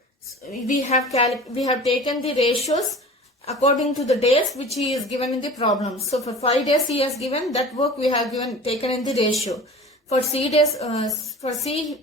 We have taken the ratios according to the days which he is given in the problem. So for 5 days he has given that work we have taken in the ratio. For C days, for C,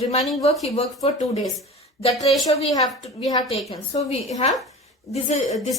remaining work he worked for 2 days. That ratio we have taken. So we have this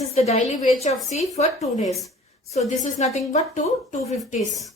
is the daily wage of C for 2 days. So this is nothing but 250s.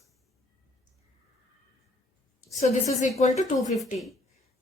So this is equal to 250.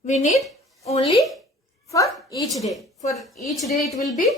We need only for each day. For each day it will be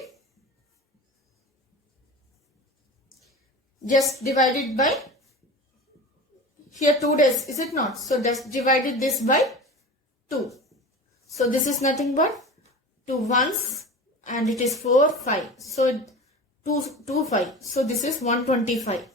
just divided by here 2 days, is it not? So just divided this by 2. So this is nothing but 2 ones and it is 4, 5. So 2, 5. So this is 125.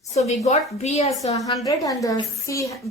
So we got B as 100 and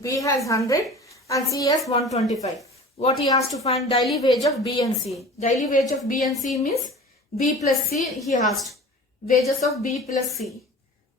B has 100 and C has 125. What he has to find? Daily wage of B and C. Daily wage of B and C means B plus C he asked. Wages of B plus C.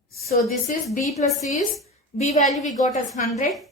So this is B plus C is B value we got as 100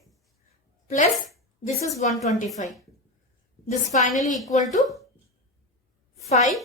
plus this is 125. This finally equal to 5.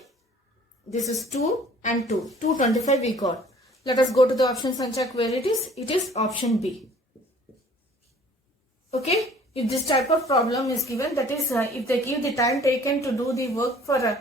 This is 2 and 2. 225 we got. Let us go to the options and check where it is. It is option B. Okay. If this type of problem is given, that is if they give the time taken to do the work for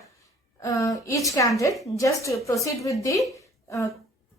each candidate, just proceed with the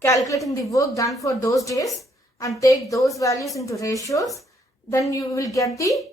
calculating the work done for those days and take those values into ratios, then you will get the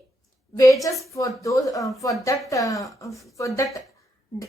wages for those for that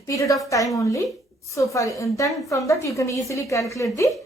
period of time only. So then from that you can easily calculate the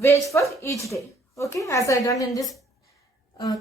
wage for each day. Okay, as I done in this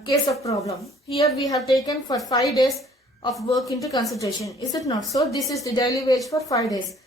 case of problem. Here we have taken for 5 days of work into consideration. Is it not? So this is the daily wage for 5 days.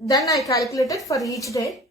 Then I calculated for each day.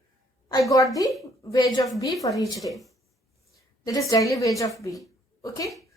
I got the wage of B for each day. That is daily wage of B. Okay.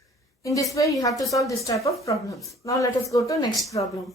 In this way you have to solve this type of problems. Now let us go to next problem.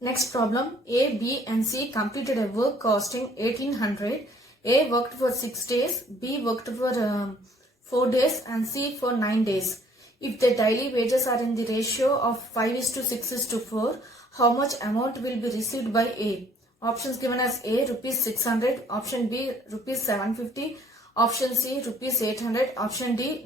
Next problem. A, B and C completed a work costing 1800. A worked for 6 days. B worked for 4 days and C for 9 days. If the daily wages are in the ratio of 5:6:4, how much amount will be received by A? Options given as A, rupees 600, option B, rupees 750, option C, rupees 800, option D,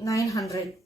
900.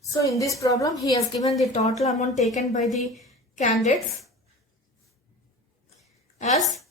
So in this problem, he has given the total amount taken by the candidates as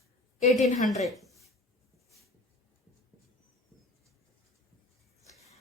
1800.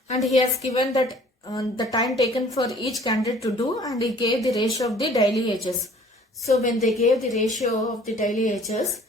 And he has given that the time taken for each candidate to do, and he gave the ratio of the daily wages. So when they gave the ratio of the daily wages,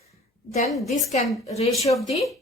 then this ratio of the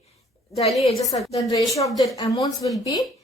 daily wages, then ratio of their amounts will be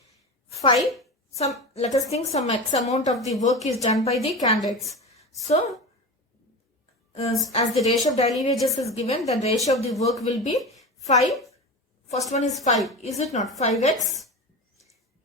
5. Let us think some X amount of the work is done by the candidates. So as the ratio of daily wages is given, the ratio of the work will be 5. First one is 5. Is it not? 5x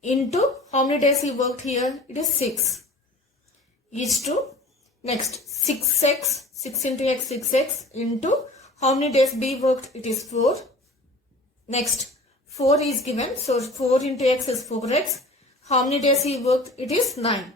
into how many days he worked here? It is 6. Is to next 6x, 6 into x, 6x into how many days B worked? It is 4. Next 4 is given. So 4 into x is 4x. How many days he worked? It is 9.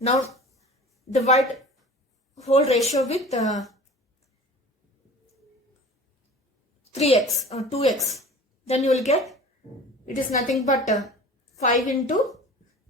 Now divide whole ratio with 3x or 2x. Then you will get, it is nothing but 5 into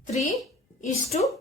3 is to,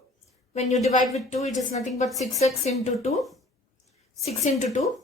when you divide with 2, it is nothing but 6x into 2. 6 into 2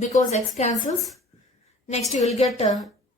because x cancels. Next you will get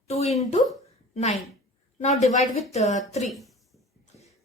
2 into 9. Now divide with 3.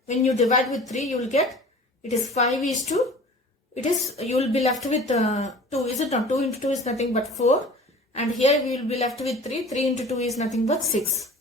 When you divide with 3, you will get, it is 5 is to, it is, you will be left with 2. Is it not? 2 into 2 is nothing but 4. And here we will be left with 3. 3 into 2 is nothing but 6.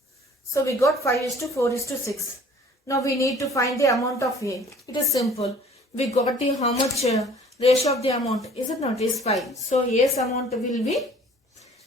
So we got 5:4:6. Now we need to find the amount of A. It is simple. We got the how much ratio of the amount. Is it not? Is 5. So A's amount will be,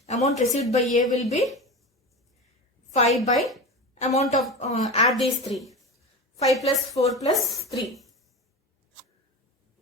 amount received by A will be 5 by amount of, add these 3. 5 plus 4 plus 3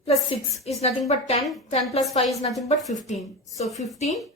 plus 6 is nothing but 10. 10 plus 5 is nothing but 15. So 15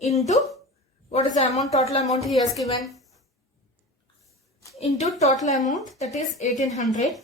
into, what is the amount, total amount he has given? Into total amount, that is 1800.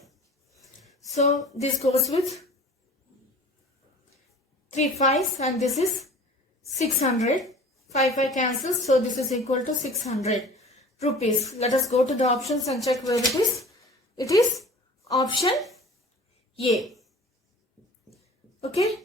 So this goes with 3 5s and this is 600. 5 cancels, so this is equal to 600. rupees. Let us go to the options and check where it is. It is option A. Okay.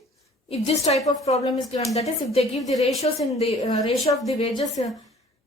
If this type of problem is given, that is, if they give the ratios in the ratio of the wages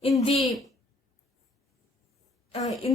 in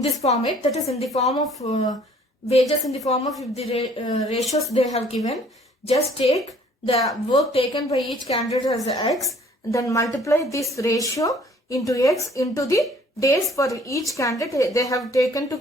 this format, that is in the form of wages in the form of the ratios they have given, just take the work taken by each candidate as X, and then multiply this ratio into X into the days for each candidate they have taken to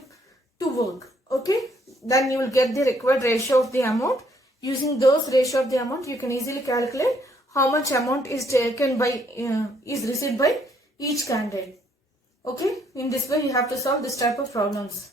work. Okay, then you will get the required ratio of the amount. Using those ratio of the amount, you can easily calculate how much amount is taken by is received by each candidate. Okay, in this way you have to solve this type of problems.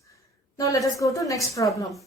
Now let us go to next problem.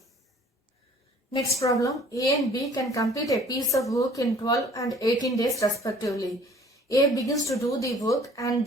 Next problem, A and B can complete a piece of work in 12 and 18 days respectively. A begins to do the work and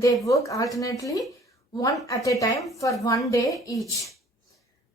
they work alternately one at a time for 1 day each.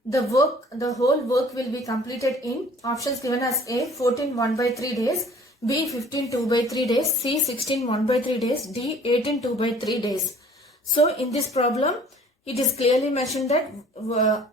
The whole work will be completed in options given as A 14 1/3 days, B 15 2/3 days, C 16 1/3 days, D 18 2/3 days. So in this problem, it is clearly mentioned that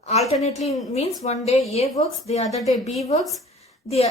alternately means 1 day A works, the other day B works, the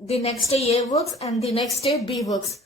next day A works, and the next day B works.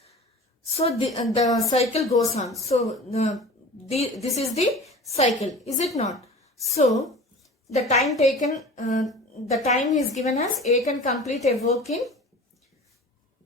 So the cycle goes on. So this is the cycle, is it not? So the time taken, the time is given as A can complete a work in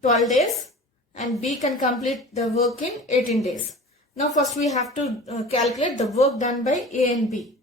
12 days and B can complete the work in 18 days. Now first we have to calculate the work done by A and B.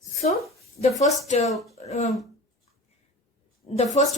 So the first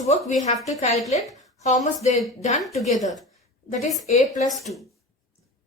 work we have to calculate how much they done together. That is A plus 2,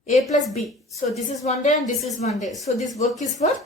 A plus B. So this is 1 day and this is 1 day. So this work is for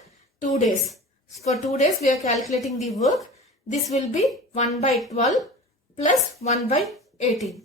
2 days. For 2 days we are calculating the work. This will be 1/12 plus 1/18.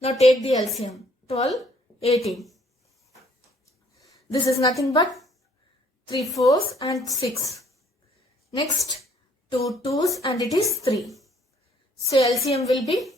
Now take the LCM. 12, 18. This is nothing but 3 4s and 6. Next 2 2s and it is 3. So LCM will be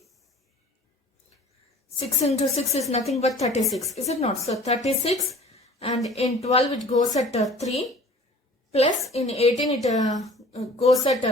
6 into 6 is nothing but 36. Is it not? So 36, and in 12 it goes at 3. Plus in 18 it goes at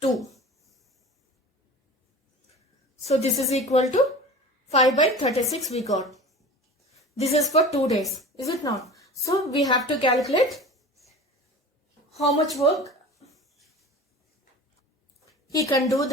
2. So this is equal to 5/36 we got. This is for 2 days, is it not? So we have to calculate how much work he can do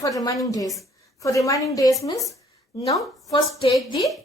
for remaining days. For remaining days means, now first take the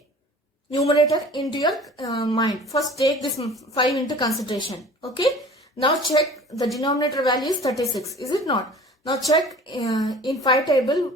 numerator into your mind. First take this 5 into consideration. Okay. Now check the denominator value is 36. Is it not? Now check in 5 table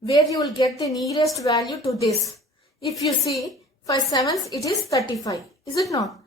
where you will get the nearest value to this. If you see 5 7s it is 35. Is it not?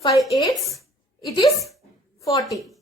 5 8s it is 40.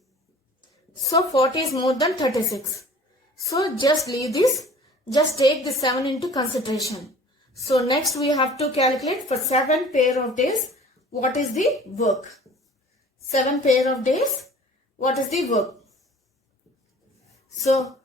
So 40 is more than 36. So just leave this. Just take the 7 into consideration. So next we have to calculate for 7 pair of days what is the work. 7 pair of days, what is the work? So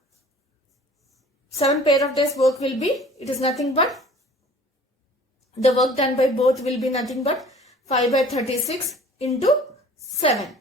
7 pair of days work will be, it is nothing but, the work done by both will be nothing but 5/36 into 7.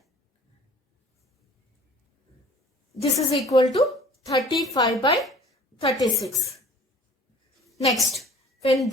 This is equal to 35/36. Next, when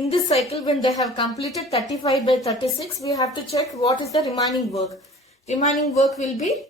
in this cycle, when they have completed 35/36, we have to check what is the remaining work. Remaining work will be,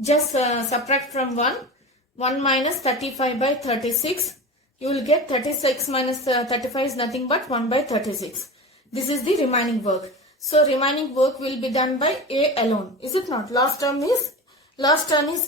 just subtract from 1 minus 35/36. You will get 36 minus 35 is nothing but 1/36. This is the remaining work. So remaining work will be done by A alone. Is it not? Last term is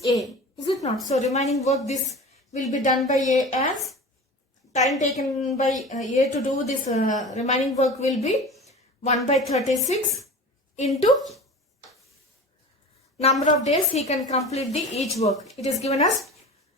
A. Is it not? So remaining work, this will be done by A as time taken by A to do this remaining work will be 1/36 into number of days he can complete the each work. It is given as,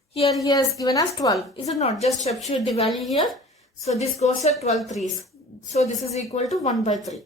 here he has given as 12. Is it not? Just substitute the value here. So this goes at 12 threes. So this is equal to 1/3.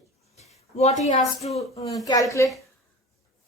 What he has to calculate?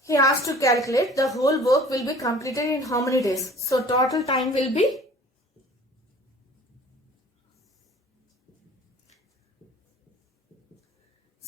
He has to calculate the whole work will be completed in how many days. So total time will be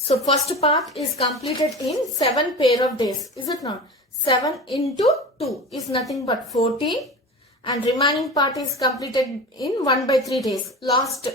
So first part is completed in 7 pair of days. Is it not? 7 into 2 is nothing but 14. And remaining part is completed in 1 by 3 days. Last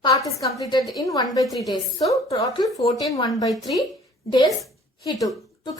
part is completed in 1 by 3 days. So total 14 1 by 3 days he took to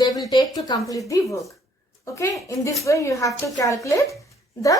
they will take to complete the work. Okay. In this way you have to calculate the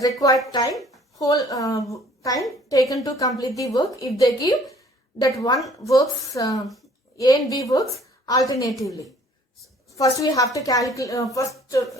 required time, whole time taken to complete the work. If they give that one works, A and B works alternatively. First we have to calculate.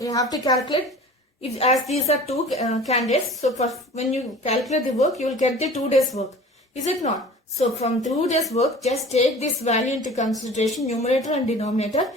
You have to calculate if, as these are two candidates. So when you calculate the work, you will get the 2 days work. Is it not? So from 2 days work, just take this value into consideration, numerator and denominator.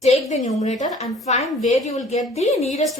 Take the numerator and find where you will get the nearest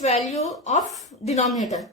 value of denominator.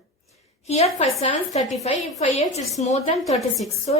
Here for 7 is 35, for 8 it's more than 36. So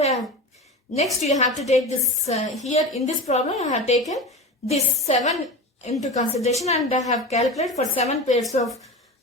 next you have to take this, here in this problem I have taken this 7 into consideration and I have calculated for 7 pairs of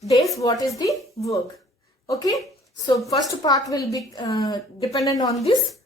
days what is the work. Okay. So first part will be dependent on this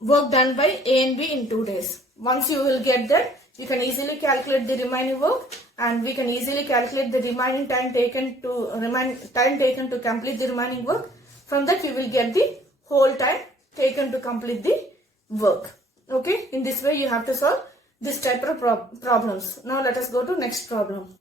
work done by A and B in 2 days. Once you will get that, you can easily calculate the remaining work and we can easily calculate the remaining time taken to complete the remaining work. From that you will get the whole time taken to complete the work. Okay. In this way you have to solve this type of problems. Now let us go to next problem.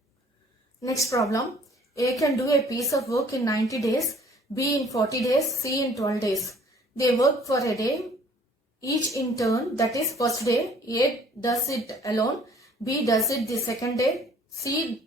Next problem. A can do a piece of work in 90 days, B in 40 days, C in 12 days. They work for a day each in turn. That is, first day A does it alone, B does it the second day, C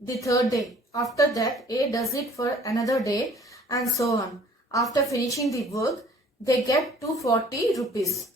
the third day. After that A does it for another day and so on. After finishing the work, they get 240 rupees.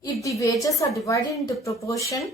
If the wages are divided into proportion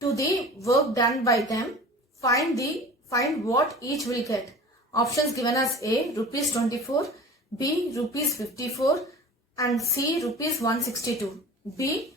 to the work done by them, find what each will get. Options given as A rupees 24, B rupees 54 and C rupees 162. B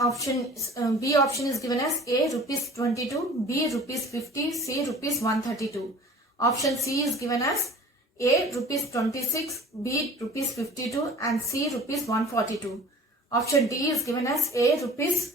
option is given as A rupees 22, B rupees 50, C rupees 132. Option C is given as A rupees 26, B rupees 52 and C rupees 142. Option D is given as A rupees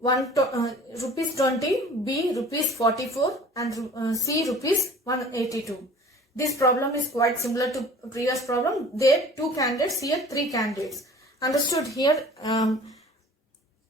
20, B rupees 44 and C rupees 182. This problem is quite similar to previous problem. There 2 candidates, here 3 candidates. Understood? Here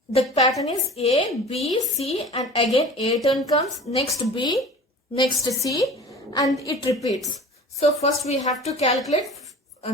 the pattern is A, B, C and again A turn comes, next B, next C and it repeats. So first we have to calculate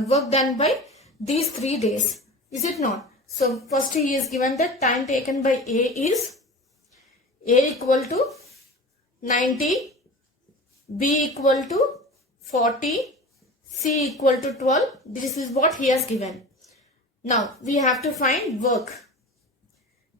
work done by these 3 days. Is it not? So first he is given that time taken by A is A equal to 90, B equal to 40, C equal to 12. This is what he has given. Now we have to find work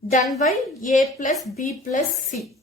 done by A plus B plus C.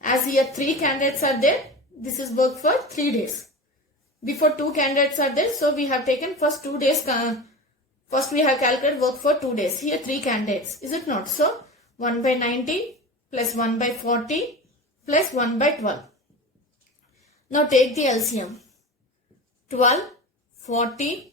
As here 3 candidates are there, this is work for 3 days. Before 2 candidates are there, so we have taken first 2 days. First we have calculated work for 2 days. Here 3 candidates. Is it not? So 1 by 90 plus 1 by 40 plus 1 by 12. Now take the LCM. 12, 40,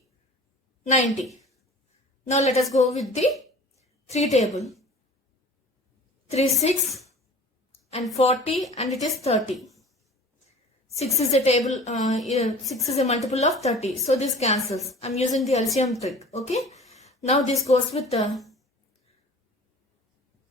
90. Now let us go with the 3 table. 3, 6 and 40 and it is 30. 6 is a table, 6 is a multiple of 30. So this cancels. I'm using the LCM trick. Okay. Now this goes with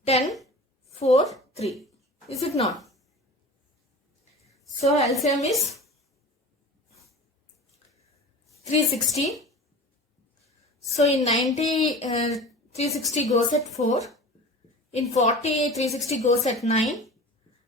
10, 4, 3. Is it not? So LCM is 360. So in 90, 360 goes at 4. In 40, 360 goes at 9.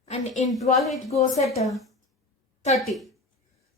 And in 12, it goes at 30.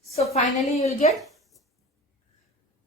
So finally you will get,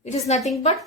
it is nothing but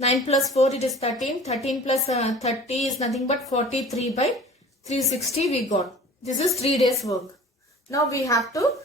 9 plus 4 it is 13. 13 plus 30 is nothing but 43 by 360 we got. This is 3 days work. Now we have to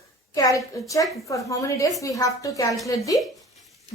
check for how many days we have to calculate the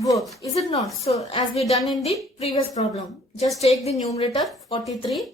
work. Is it not? So as we done in the previous problem, just take the numerator 43.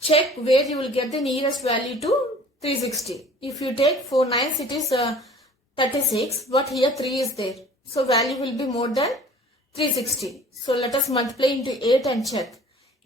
Check where you will get the nearest value to 360. If you take 4 9s, it is 36, but here 3 is there. So value will be more than 360. So let us multiply into 8 and check.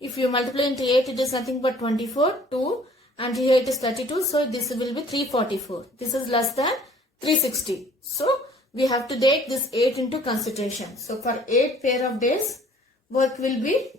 If you multiply into 8, it is nothing but 24, 2, and here it is 32. So this will be 344. This is less than 360. So we have to take this 8 into consideration. So for 8 pair of days, work will be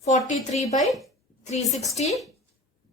43 by 360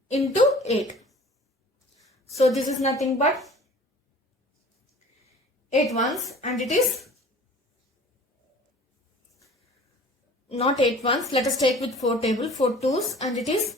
into 8. So this is nothing but 8 ones, and it is not 8 ones. Let us take with 4 table, 4 twos, and it is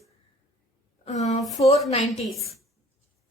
4 90s.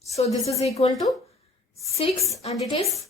So this is equal to 6, and it is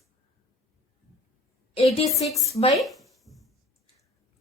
86 by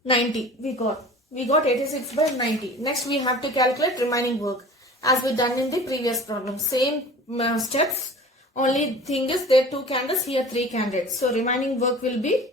90. We got 86 by 90. Next we have to calculate remaining work as we done in the previous problem. Same steps, only thing is there 2 candidates, here 3 candidates. So remaining work will be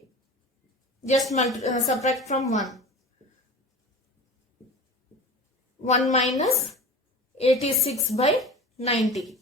just subtract from 1. 1 minus 86 by 90.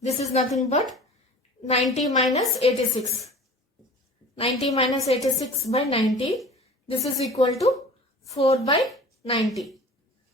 This is nothing but 90 minus 86. 90 minus 86 by 90. This is equal to 4 by 90.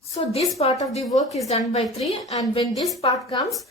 So this part of the work is done by 3, and when this part comes,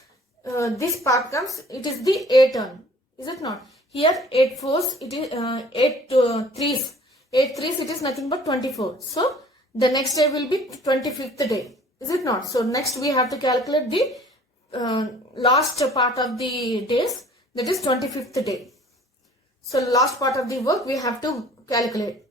it is the A turn. Is it not? Here 8 fours, it is 8 threes. 8 threes, it is nothing but 24. So the next day will be 25th day. Is it not? So next we have to calculate the last part of the days, that is 25th day. So last part of the work we have to calculate.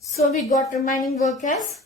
So we got remaining work as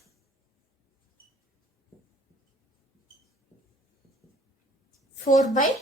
4 by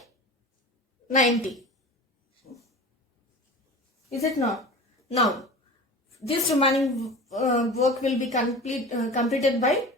90. Is it not? Now this remaining work will be completed by,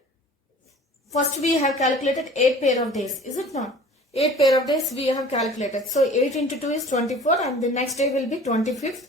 first we have calculated 8 pair of days. Is it not? 8 pair of days we have calculated. So 8 into 2 is 24, and the next day will be 25th.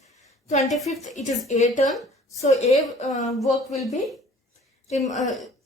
25th it is A turn. So A work will be,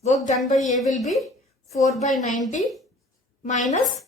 work done by A will be 4 by 90 minus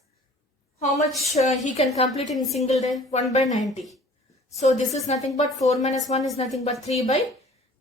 how much he can complete in a single day? 1 by 90. So this is nothing but 4 minus 1 is nothing but 3 by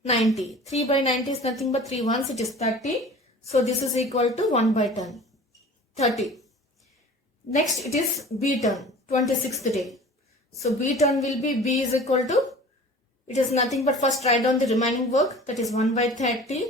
90. 3 by 90 is nothing but 3 ones, it is 30. So this is equal to 1 by 10. 30. Next it is B turn, 26th day. So B turn will be, B is equal to, it is nothing but, first write down the remaining work, that is 1 by 30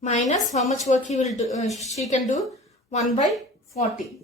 minus how much work he will do, she can do, 1 by 40.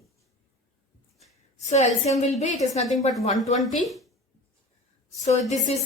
So LCM will be, it is nothing but 120. So this is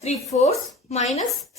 3 fours minus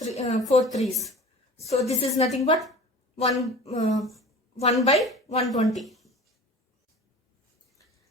4 threes. So this is nothing but 1 by 120.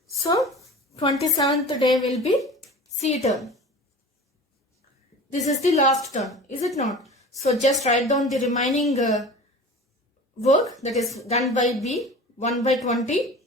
So 27th day will be C turn. This is the last turn, is it not? So just write down the remaining work, that is done by B, 1 by 20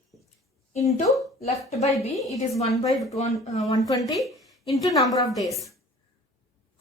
into left by B, it is 1 by 120 into number of days.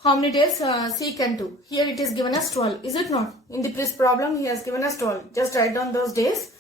How many days C can do? Here it is given as 12, is it not? In the previous problem he has given us 12. Just write down those days,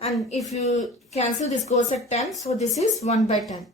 and if you cancel, this goes at 10. So this is 1 by 10.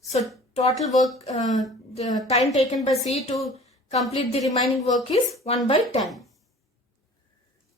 So total work, the time taken by C to complete the remaining work is 1 by 10.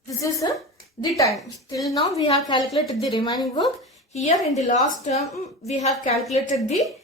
This is the time. Till now we have calculated the remaining work. Here in the last term we have calculated the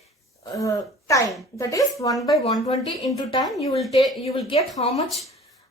time, that is 1 by 120 into time. You will get how much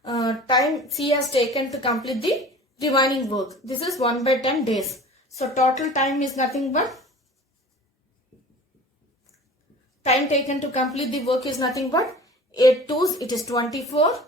time C has taken to complete the remaining work. This is 1 by 10 days. So total time is nothing but, time taken to complete the work is nothing but 8 twos, it is 24,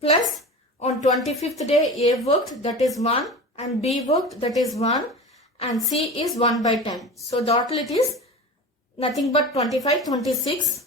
plus on 25th day A worked, that is 1, and B worked, that is 1, and C is 1 by 10. So total it is nothing but 25, 26.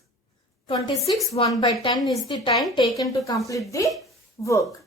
26, 1 by 10 is the time taken to complete the work.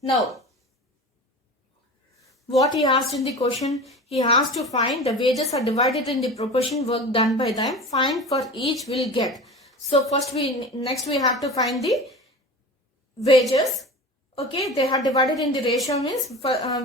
Now, what he asked in the question, he has to find the wages are divided in the proportion work done by them. Find for each will get. So first next we have to find the wages. Okay, they have divided in the ratio, means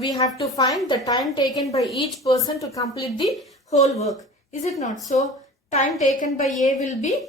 we have to find the time taken by each person to complete the whole work. Is it not? So time taken by A will be,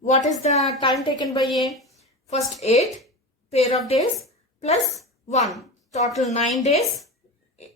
what is the time taken by A? First 8 pair of days plus 1. Total 9 days.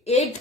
8.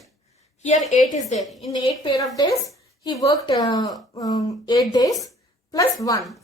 Here 8 is there. In the 8 pair of days, he worked 8 days plus 1.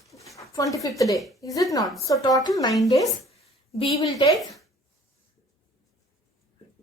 25th day. Is it not? So total 9 days. B will take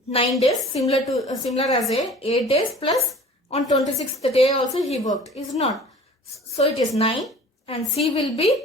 9 days similar as A. 8 days plus on 26th day also he worked. Is it not? So it is 9. And C will be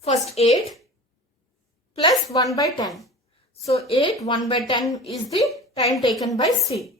first 8 plus 1 by 10. So 8, 1 by 10 is the time taken by C.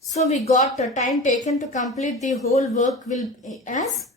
So we got the time taken to complete the whole work will be as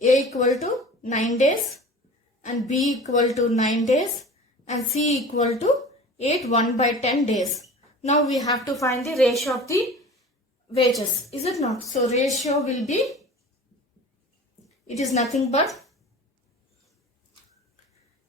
A equal to 9 days and B equal to 9 days and C equal to 8, 1 by 10 days. Now we have to find the ratio of the wages. Is it not? So ratio will be, it is nothing but,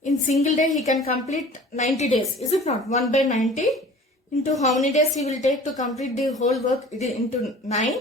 in single day he can complete 90 days. Is it not? 1 by 90 into how many days he will take to complete the whole work into 9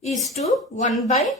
is to 1 by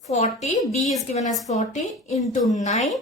40. B is given as 40 into 9.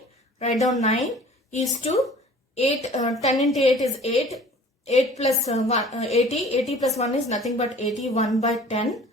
Write down 9 is to 8. 10 into 8 is 8. 8 plus 80. 80 plus 1 is nothing but 80. 1 by 10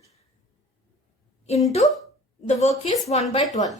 into the work is 1 by 12.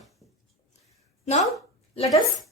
Now let us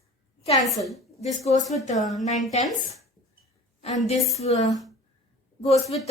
cancel. This goes with 9 tens and this goes with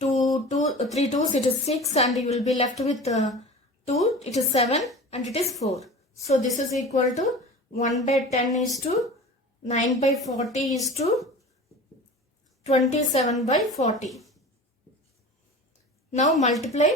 3 twos, it is 6 and you will be left with 2, it is 7 and it is 4. So this is equal to 1 by 10 is to 9 by 40 is to 27 by 40. Now multiply.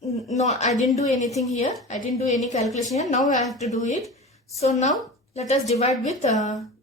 No, I didn't do anything here. I didn't do any calculation here. Now I have to do it. So now let us divide with,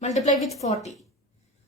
multiply with 40.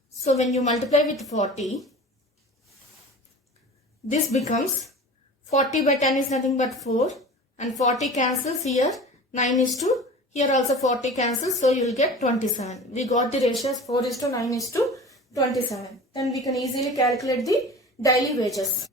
So when you multiply with 40, this becomes 40 by 10 is nothing but 4 and 40 cancels here. 9 is to, here also 40 cancels. So you will get 27. We got the ratios 4 is to 9 is to 27. Then we can easily calculate the daily wages.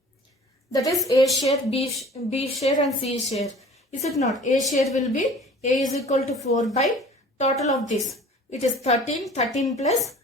That is A share, B share and C share. Is it not? A share will be, A is equal to 4 by total of this. It is 13, 13 plus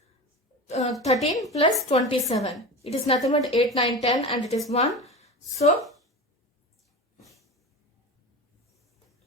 27. It is nothing but 8, 9, 10 and it is 1. So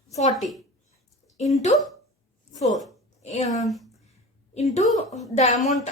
40 into 4 into the amount,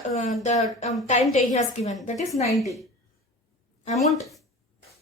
time he has given, that is 90.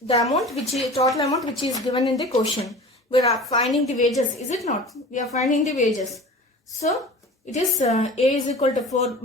The amount which is total amount which is given in the question. We are finding the wages, is it not? We are finding the wages. So it is A is equal to 4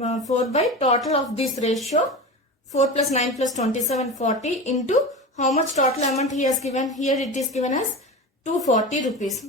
by total of this ratio 4 plus 9 plus 27 40 into how much total amount he has given. Here it is given as 240 rupees.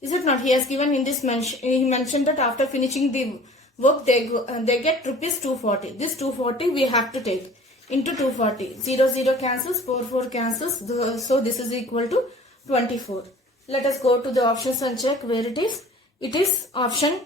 Is it not? He has given in this he mentioned that after finishing the work they get rupees 240. This 240 we have to take into 240. 0 0 cancels, 4 4 cancels. So this is equal to 24. Let us go to the options and check where it is. It is option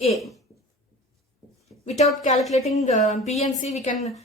A. Without calculating B and C, we can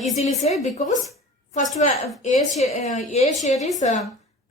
easily say, because first A share is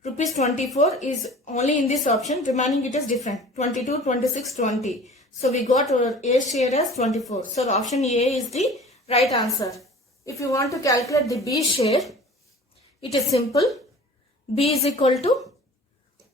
rupees 24 is only in this option. Remaining it is different. 22, 26, 20. So we got our A share as 24. So option A is the right answer. If you want to calculate the B share, it is simple. B is equal to,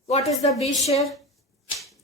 what is the B share?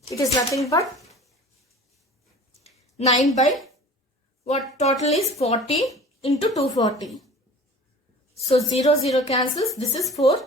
It is nothing but 9 by, what total is 40 into 240. So 0 0 cancels. This is 4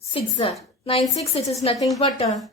6 are 9 6. It is nothing but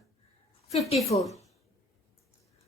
54.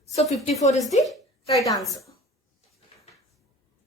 So 54 is the right answer.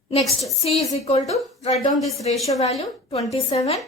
Next, C is equal to, write down this ratio value 27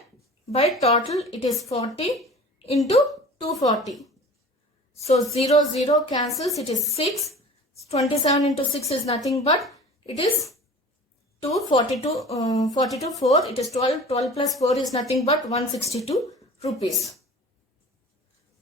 by total, it is 40 into 240. So 0 0 cancels, it is 6. 27 into 6 is nothing but, it is 42 4, it is 12. 12 plus 4 is nothing but 162 rupees.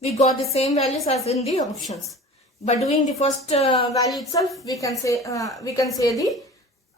We got the same values as in the options. By doing the first value itself, we can say the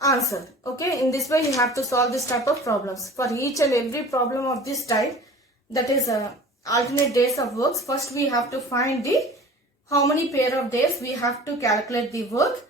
answer. Okay, in this way you have to solve this type of problems. For each and every problem of this type, that is alternate days of works, first we have to find the how many pair of days we have to calculate the work.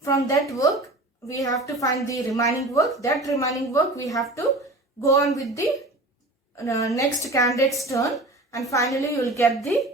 From that work we have to find the remaining work. That remaining work we have to go on with the next candidate's turn, and finally you will get the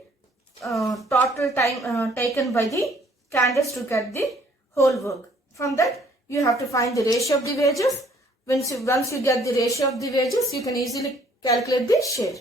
total time taken by the candidates to get the whole work. From that you have to find the ratio of the wages. Once you get the ratio of the wages, you can easily calculate the share.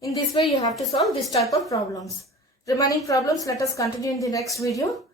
In this way you have to solve this type of problems. Remaining problems let us continue in the next video.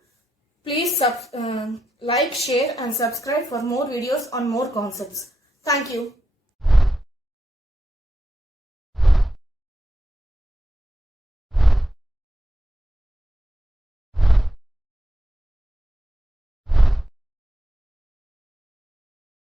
Please like, share and subscribe for more videos on more concepts. Thank you.